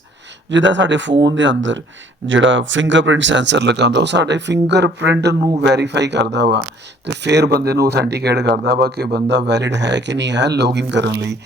ਜਿੱਦਾਂ ਸਾਡੇ ਫੋਨ ਦੇ ਅੰਦਰ ਜਿਹੜਾ ਫਿੰਗਰਪ੍ਰਿੰਟ ਸੈਂਸਰ ਲੱਗਾ ਹੁੰਦਾ, ਉਹ ਸਾਡੇ ਫਿੰਗਰਪ੍ਰਿੰਟ ਨੂੰ ਵੈਰੀਫਾਈ ਕਰਦਾ ਵਾ ਤੇ ਫਿਰ ਬੰਦੇ ਨੂੰ authenticated ਕਰਦਾ ਵਾ ਕਿ ਬੰਦਾ ਵੈਲਿਡ ਹੈ ਕਿ ਨਹੀਂ ਹੈ ਲੌਗਇਨ ਕਰਨ ਲਈ।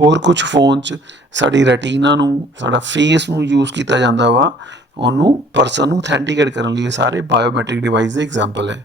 ਹੋਰ ਕੁਝ ਫੋਨ 'ਚ ਸਾਡੀ ਰੈਟੀਨਾ ਨੂੰ, ਸਾਡਾ ਫੇਸ ਨੂੰ ਯੂਜ਼ ਕੀਤਾ ਜਾਂਦਾ ਵਾ ਉਹਨੂੰ ਪਰਸਨ ਨੂੰ authenticated ਕਰਨ ਲਈ। ਇਹ ਸਾਰੇ ਬਾਇਓਮੈਟ੍ਰਿਕ ਡਿਵਾਈਸ ਦੇ ਐਗਜ਼ਾਮਪਲ ਹੈ।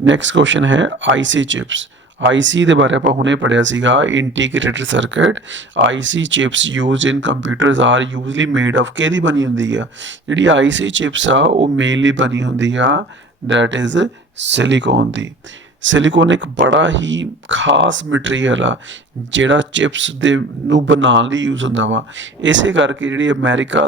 ਨੈਕਸਟ ਕੁਐਸਚਨ ਹੈ IC ਚਿਪਸ। IC ਦੇ ਬਾਰੇ ਆਪਾਂ ਹੁਣੇ ਪੜ੍ਹਿਆ ਸੀਗਾ, integrated circuit. IC chips used in computers are usually made of, ਕਿਹਦੀ ਬਣੀ ਹੁੰਦੀ ਆ? ਜਿਹੜੀ IC ਚਿਪਸ ਆ ਉਹ ਮੇਨਲੀ ਬਣੀ ਹੁੰਦੀ ਆ that is silicone the. Silicone ਇੱਕ ਬੜਾ ਹੀ ਖਾਸ ਮਟੀਰੀਅਲ ਆ ਜਿਹੜਾ ਚਿਪਸ ਦੇ ਨੂੰ ਬਣਾਉਣ ਲਈ ਯੂਜ਼ ਹੁੰਦਾ ਵਾ। ਇਸੇ ਕਰਕੇ ਜਿਹੜੀ America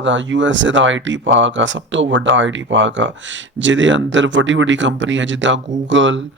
the USA the IT park ਆ, ਸਭ ਤੋਂ ਵੱਡਾ IT ਪਾਰਕ ਆ, ਜਿਹਦੇ ਅੰਦਰ ਵੱਡੀ ਵੱਡੀ ਕੰਪਨੀਆਂ ਜਿੱਦਾਂ ਗੂਗਲ,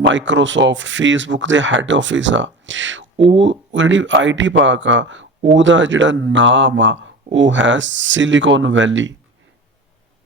ਮਾਈਕਰੋਸੋਫਟ, ਫੇਸਬੁੱਕ ਦੇ ਹੈੱਡ ਆਫਿਸ ਆ। ਉਹ ਜਿਹੜੀ IT ਪਾਰਕ ਆ ਉਹਦਾ ਜਿਹੜਾ ਨਾਮ ਆ ਉਹ ਹੈ ਸਿਲੀਕੋਨ ਵੈਲੀ।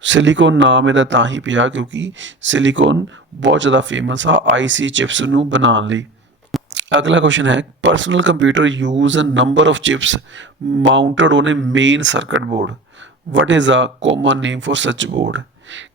ਸਿਲੀਕੋਨ ਨਾਮ ਇਹਦਾ ਤਾਂ ਹੀ ਪਿਆ ਕਿਉਂਕਿ ਸਿਲੀਕੋਨ ਬਹੁਤ ਜ਼ਿਆਦਾ ਫੇਮਸ ਆ IC ਚਿਪਸ ਨੂੰ ਬਣਾਉਣ ਲਈ। अगला क्वेश्चन है personal computer use a number of chips mounted on A main circuit board what is a common name for such board.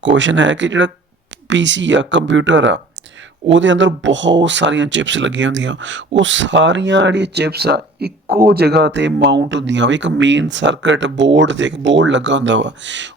Question है कि ਜਿਹੜਾ पीसी ਆ कंप्यूटर ਆ ਉਹਦੇ ਅੰਦਰ ਬਹੁਤ ਸਾਰੀਆਂ ਚਿਪਸ ਲੱਗੀਆਂ ਹੁੰਦੀਆਂ, ਉਹ ਸਾਰੀਆਂ ਜਿਹੜੀਆਂ ਚਿਪਸ ਆ ਇੱਕੋ ਜਗ੍ਹਾ 'ਤੇ ਮਾਊਂਟ ਹੁੰਦੀਆਂ ਵਾ। ਇੱਕ ਮੇਨ ਸਰਕਟ ਬੋਰਡ 'ਤੇ ਇੱਕ ਬੋਰਡ ਲੱਗਾ ਹੁੰਦਾ ਵਾ,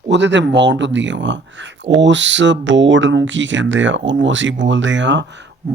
ਉਹਦੇ 'ਤੇ ਮਾਊਂਟ ਹੁੰਦੀਆਂ ਵਾ। ਉਸ ਬੋਰਡ ਨੂੰ ਕੀ ਕਹਿੰਦੇ ਆ? ਉਹਨੂੰ ਅਸੀਂ ਬੋਲਦੇ ਹਾਂ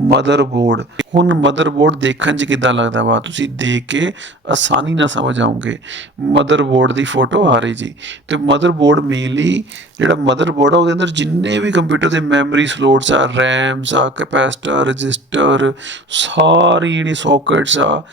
ਮਦਰਬੋਰਡ। ਹੁਣ ਮਦਰਬੋਰਡ ਦੇਖਣ 'ਚ ਕਿੱਦਾਂ ਲੱਗਦਾ ਵਾ? ਤੁਸੀਂ ਦੇਖ ਕੇ ਆਸਾਨੀ ਨਾਲ ਸਮਝ ਆਓਗੇ। ਮਦਰਬੋਰਡ ਦੀ ਫੋਟੋ ਆ ਰਹੀ ਜੀ। ਅਤੇ ਮਦਰਬੋਰਡ ਮੇਨਲੀ ਜਿਹੜਾ ਮਦਰਬੋਰਡ ਆ ਉਹਦੇ ਅੰਦਰ ਜਿੰਨੇ ਵੀ ਕੰਪਿਊਟਰ ਦੇ ਮੈਮਰੀ ਸਲੋਟਸ ਆ, ਰੈਮਸ ਆ, ਕੈਪੈਸਿਟਰ, ਰਜਿਸਟਰ, ਸਾਰੀ ਜਿਹੜੀ ਸੌਕਟਸ ਆ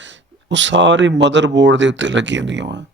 ਉਹ ਸਾਰੇ ਮਦਰਬੋਰਡ ਦੇ ਉੱਤੇ ਲੱਗੀ ਹੁੰਦੀਆਂ ਵਾ।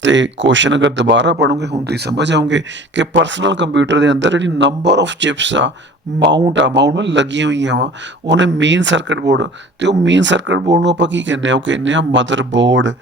ਅਤੇ ਕੁਐਸਚਨ ਅਗਰ ਦੁਬਾਰਾ ਪੜ੍ਹੋਗੇ ਹੁਣ ਤੁਸੀਂ ਸਮਝ ਆਓਗੇ ਕਿ ਪਰਸਨਲ ਕੰਪਿਊਟਰ ਦੇ ਅੰਦਰ ਜਿਹੜੀ ਨੰਬਰ ਆਫ ਚਿਪਸ ਆ ਮਾਊਂਟ ਮਤਲਬ ਲੱਗੀਆਂ ਹੋਈਆਂ ਵਾ, ਉਹਨੇ ਮੇਨ ਸਰਕਟ ਬੋਰਡ, ਅਤੇ ਉਹ ਮੇਨ ਸਰਕਟ ਬੋਰਡ ਨੂੰ ਆਪਾਂ ਕੀ ਕਹਿੰਦੇ ਹਾਂ? ਉਹ ਕਹਿੰਦੇ ਹਾਂ ਮਦਰ ਬੋਰਡ।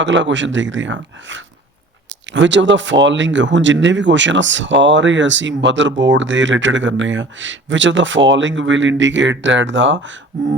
ਅਗਲਾ ਕੁਐਸਚਨ ਦੇਖਦੇ ਹਾਂ ਵਿਚ ਆਫ ਦਾ ਫੋਲੋਇੰਗ। ਹੁਣ ਜਿੰਨੇ ਵੀ ਕੁਐਸਚਨ ਆ ਸਾਰੇ ਅਸੀਂ ਮਦਰ ਬੋਰਡ ਦੇ ਰਿਲੇਟਡ ਕਰਨੇ ਆ। Which of the following will indicate that the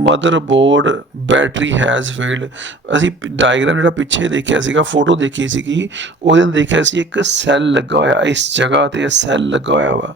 mother board battery has failed. ਅਸੀਂ ਡਾਇਗਰਾਮ ਜਿਹੜਾ ਪਿੱਛੇ ਦੇਖਿਆ ਸੀਗਾ, ਫੋਟੋ ਦੇਖੀ ਸੀਗੀ, ਉਹਦੇ ਅੰਦਰ ਦੇਖਿਆ ਸੀ ਇੱਕ ਸੈੱਲ ਲੱਗਾ ਹੋਇਆ ਇਸ ਜਗ੍ਹਾ 'ਤੇ, ਇਹ ਸੈੱਲ ਲੱਗਾ ਹੋਇਆ ਵਾ।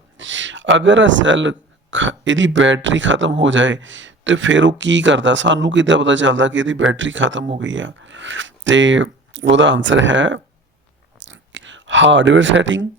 ਅਗਰ ਇਹ ਸੈੱਲ ਇਹਦੀ ਬੈਟਰੀ ਖ਼ਤਮ ਹੋ ਜਾਏ ਤਾਂ ਫਿਰ ਉਹ ਕੀ ਕਰਦਾ? ਸਾਨੂੰ ਕਿੱਦਾਂ ਪਤਾ ਚੱਲਦਾ ਕਿ ਇਹਦੀ ਬੈਟਰੀ ਖ਼ਤਮ ਹੋ ਗਈ ਆ? ਅਤੇ ਉਹਦਾ ਆਨਸਰ ਹੈ hardware setting,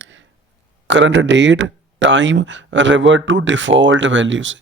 current date, time, revert to default values.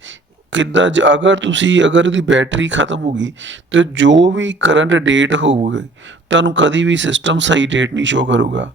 ਕਿੱਦਾਂ ਅਗਰ ਇਹਦੀ ਬੈਟਰੀ ਖ਼ਤਮ ਹੋ ਗਈ ਤਾਂ ਜੋ ਵੀ ਕਰੰਟ ਡੇਟ ਹੋਊਗੀ ਤੁਹਾਨੂੰ ਕਦੀ ਵੀ ਸਿਸਟਮ ਸਹੀ ਡੇਟ ਨਹੀਂ ਸ਼ੋ ਕਰੂਗਾ,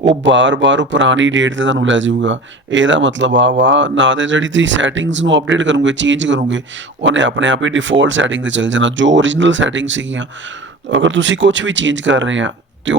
ਉਹ ਬਾਰ-ਬਾਰ ਉਹ ਪੁਰਾਣੀ ਡੇਟ 'ਤੇ ਤੁਹਾਨੂੰ ਲੈ ਜਾਊਗਾ। ਇਹਦਾ ਮਤਲਬ ਆ ਵਾ ਨਾ ਤਾਂ ਜਿਹੜੀ ਤੁਸੀਂ ਸੈਟਿੰਗਸ ਨੂੰ ਅਪਡੇਟ ਕਰੋਗੇ, ਚੇਂਜ ਕਰੋਗੇ, ਉਹਨੇ ਆਪਣੇ ਆਪ ਹੀ ਡਿਫੋਲਟ ਸੈਟਿੰਗ 'ਤੇ ਚੱਲ ਜਾਣਾ। ਜੋ ਓਰੀਜਨਲ ਸੈਟਿੰਗ ਸੀਗੀਆਂ ਅਗਰ ਤੁਸੀਂ ਕੁਛ ਵੀ ਚੇਂਜ ਕਰ ਰਹੇ ਆ ਤਾਂ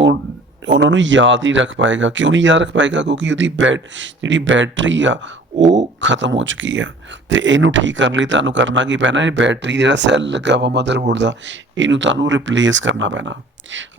ਉਹਨਾਂ ਨੂੰ ਯਾਦ ਨਹੀਂ ਰੱਖ ਪਾਏਗਾ। ਕਿਉਂ ਨਹੀਂ ਯਾਦ ਰੱਖ ਪਾਏਗਾ? ਕਿਉਂਕਿ ਉਹਦੀ ਜਿਹੜੀ ਬੈਟਰੀ ਆ ਉਹ ਖ਼ਤਮ ਹੋ ਚੁੱਕੀ ਆ। ਅਤੇ ਇਹਨੂੰ ਠੀਕ ਕਰਨ ਲਈ ਤੁਹਾਨੂੰ ਕਰਨਾ ਕੀ ਪੈਣਾ? ਇਹ ਬੈਟਰੀ ਜਿਹੜਾ ਸੈੱਲ ਲੱਗਾ ਵਾ ਮਦਰਬੋਰਡ ਦਾ, ਇਹਨੂੰ ਤੁਹਾਨੂੰ ਰਿਪਲੇਸ ਕਰਨਾ ਪੈਣਾ।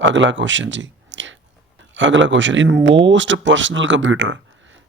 ਅਗਲਾ ਕੁਐਸਚਨ ਜੀ, ਅਗਲਾ question in most personal computer,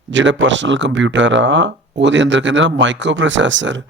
ਜਿਹੜਾ ਪਰਸਨਲ ਕੰਪਿਊਟਰ ਆ ਉਹਦੇ ਅੰਦਰ ਕਹਿੰਦੇ ਨਾ microprocessor,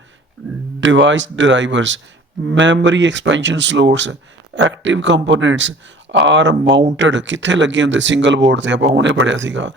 device drivers, memory expansion slots, active components are mounted ਕਿੱਥੇ ਲੱਗੇ ਹੁੰਦੇ? ਸਿੰਗਲ ਬੋਰਡ 'ਤੇ। ਆਪਾਂ ਹੁਣੇ ਪੜ੍ਹਿਆ ਸੀਗਾ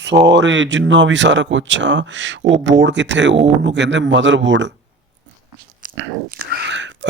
ਸਾਰੇ ਜਿੰਨਾ ਵੀ ਸਾਰਾ ਕੁਛ ਆ ਉਹ ਬੋਰਡ ਕਿੱਥੇ? ਉਹਨੂੰ ਕਹਿੰਦੇ ਮਦਰ ਬੋਰਡ।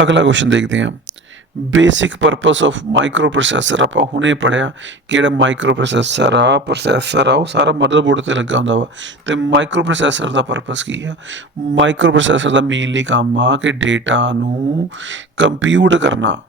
ਅਗਲਾ ਕੁਐਸਚਨ ਦੇਖਦੇ ਹਾਂ basic purpose of micro processor. ਆਪਾਂ ਹੁਣੇ ਪੜ੍ਹਿਆ ਕਿ ਜਿਹੜਾ ਮਾਈਕਰੋ ਪ੍ਰੋਸੈਸਰ ਆ ਉਹ ਸਾਰਾ ਮਦਰਬੋਰਡ 'ਤੇ ਲੱਗਾ ਹੁੰਦਾ ਵਾ। ਅਤੇ ਮਾਈਕਰੋ ਪ੍ਰੋਸੈਸਰ ਦਾ ਪਰਪਸ ਕੀ ਆ? ਮਾਈਕਰੋ ਪ੍ਰੋਸੈਸਰ ਦਾ ਮੇਨਲੀ ਕੰਮ ਆ ਕਿ ਡੇਟਾ ਨੂੰ ਕੰਪਿਊਟ ਕਰਨਾ,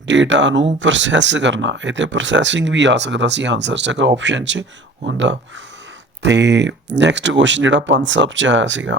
ਡੇਟਾ ਨੂੰ ਪ੍ਰੋਸੈਸ ਕਰਨਾ। ਇਹ 'ਤੇ ਪ੍ਰੋਸੈਸਿੰਗ ਵੀ ਆ ਸਕਦਾ ਸੀ ਆਨਸਰ 'ਚ ਅਗਰ ਆਪਸ਼ਨ 'ਚ ਹੁੰਦਾ। ਅਤੇ ਨੈਕਸਟ ਕੁਐਸਚਨ ਜਿਹੜਾ 5 'ਚ ਆਇਆ ਸੀਗਾ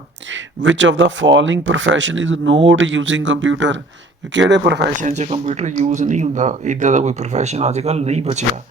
ਵਿਚ of the following profession is not using computer. ਕਿਹੜੇ ਪ੍ਰੋਫੈਸ਼ਨ 'ਚ ਕੰਪਿਊਟਰ ਯੂਜ਼ ਨਹੀਂ ਹੁੰਦਾ? ਇੱਦਾਂ ਦਾ ਕੋਈ ਪ੍ਰੋਫੈਸ਼ਨ ਅੱਜ ਕੱਲ੍ਹ ਨਹੀਂ ਬਚਿਆ।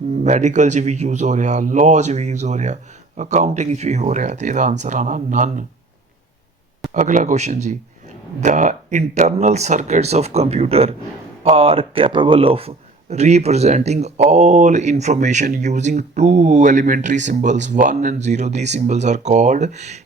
ਮੈਡੀਕਲ 'ਚ ਵੀ ਯੂਜ਼ ਹੋ ਰਿਹਾ, ਲਾਅ 'ਚ ਵੀ ਯੂਜ਼ ਹੋ ਰਿਹਾ, ਅਕਾਊਂਟਿੰਗ 'ਚ ਵੀ ਹੋ ਰਿਹਾ, ਅਤੇ ਇਹਦਾ ਆਨਸਰ ਆਉਣਾ ਨਨ। ਅਗਲਾ ਕੁਐਸਚਨ ਜੀ the internal circuits of computer are capable of representing all information using two elementary symbols 1 and 0. These symbols are called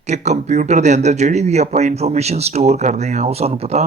ਕਿ ਕੰਪਿਊਟਰ ਦੇ ਅੰਦਰ ਜਿਹੜੀ ਵੀ ਆਪਾਂ ਇਨਫੋਰਮੇਸ਼ਨ ਸਟੋਰ ਕਰਦੇ ਹਾਂ ਉਹ ਸਾਨੂੰ ਪਤਾ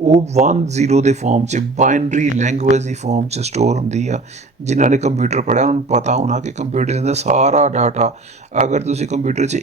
ਉਹ 1 0 ਦੇ ਫਾਰਮ 'ਚ ਬਾਈਨਰੀ ਲੈਂਗੁਏਜ ਦੀ ਫਾਰਮ 'ਚ ਸਟੋਰ ਹੁੰਦੀ ਆ। ਜਿਨ੍ਹਾਂ ਨੇ ਕੰਪਿਊਟਰ ਪੜ੍ਹਿਆ ਉਹਨਾਂ ਨੂੰ ਪਤਾ ਹੋਣਾ ਕਿ ਕੰਪਿਊਟਰ ਦੇ ਅੰਦਰ ਸਾਰਾ ਡਾਟਾ ਅਗਰ ਤੁਸੀਂ ਕੰਪਿਊਟਰ 'ਚ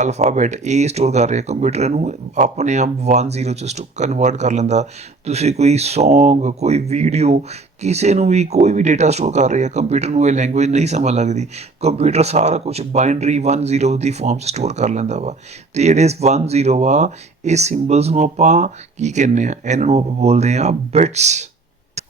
ਅਲਫਾਬੈਟ ਸਟੋਰ ਕਰ ਰਹੇ ਕੰਪਿਊਟਰ ਨੂੰ ਆਪਣੇ ਆਪ 1 0 'ਚ ਕਨਵਰਟ ਕਰ ਲੈਂਦਾ। ਤੁਸੀਂ ਕੋਈ ਸੌਂਗ, ਕੋਈ ਵੀਡੀਓ, ਕਿਸੇ ਨੂੰ ਵੀ ਕੋਈ ਵੀ ਡੇਟਾ ਸਟੋਰ ਕਰ ਰਹੇ ਆ ਕੰਪਿਊਟਰ ਨੂੰ ਇਹ ਲੈਂਗੁਏਜ ਨਹੀਂ ਸਮਝ ਲੱਗਦੀ। ਕੰਪਿਊਟਰ ਸਾਰਾ ਕੁਛ ਬਾਈਨਰੀ 1 0 ਦੀ ਫਾਰਮ 'ਚ ਸਟੋਰ ਕਰ ਲੈਂਦਾ ਵਾ। ਅਤੇ ਜਿਹੜੇ 1 0 ਆ ਇਹ ਸਿੰਬਲਸ ਨੂੰ ਆਪਾਂ ਕੀ ਕਹਿੰਦੇ ਆ? ਇਹਨਾਂ ਨੂੰ ਆਪਾਂ ਬੋਲਦੇ ਹਾਂ ਬਿਟਸ।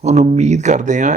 ਹੁਣ ਉਮੀਦ ਕਰਦੇ ਹਾਂ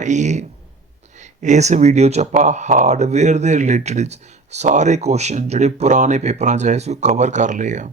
ਇਸ ਵੀਡੀਓ 'ਚ ਆਪਾਂ ਹਾਰਡਵੇਅਰ ਦੇ ਰਿਲੇਟਡ ਸਾਰੇ ਕੁਐਸਚਨ ਜਿਹੜੇ ਪੁਰਾਣੇ ਪੇਪਰਾਂ 'ਚ ਆਏ ਸੀ ਉਹ ਕਵਰ ਕਰ ਲਏ ਆ।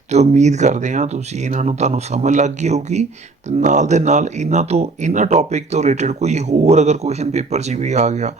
ਅਤੇ ਉਮੀਦ ਕਰਦੇ ਹਾਂ ਤੁਹਾਨੂੰ ਸਮਝ ਲੱਗ ਗਈ ਹੋਊਗੀ। ਅਤੇ ਨਾਲ ਦੇ ਨਾਲ ਇਹਨਾਂ ਟੋਪਿਕ ਤੋਂ ਰਿਲੇਟਡ ਕੋਈ ਹੋਰ ਅਗਰ ਕੁਐਸਚਨ ਪੇਪਰ 'ਚ ਵੀ ਆ ਗਿਆ,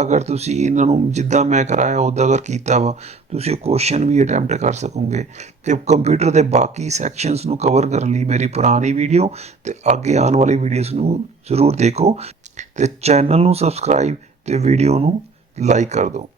ਅਗਰ ਤੁਸੀਂ ਇਹਨਾਂ ਨੂੰ ਜਿੱਦਾਂ ਮੈਂ ਕਰਾਇਆ ਉੱਦਾਂ ਅਗਰ ਕੀਤਾ ਵਾ ਤੁਸੀਂ ਉਹ ਕੁਐਸਚਨ ਵੀ ਅਟੈਂਪਟ ਕਰ ਸਕੋਗੇ। ਅਤੇ ਕੰਪਿਊਟਰ ਦੇ ਬਾਕੀ ਸੈਕਸ਼ਨਸ ਨੂੰ ਕਵਰ ਕਰਨ ਲਈ ਮੇਰੀ ਪੁਰਾਣੀ ਵੀਡੀਓ ਅਤੇ ਅੱਗੇ ਆਉਣ ਵਾਲੀ ਵੀਡੀਓਜ਼ ਨੂੰ ਜ਼ਰੂਰ ਦੇਖੋ ਅਤੇ ਚੈਨਲ ਨੂੰ ਸਬਸਕ੍ਰਾਈਬ ਅਤੇ ਵੀਡੀਓ ਨੂੰ ਲਾਈਕ ਕਰ ਦਿਓ।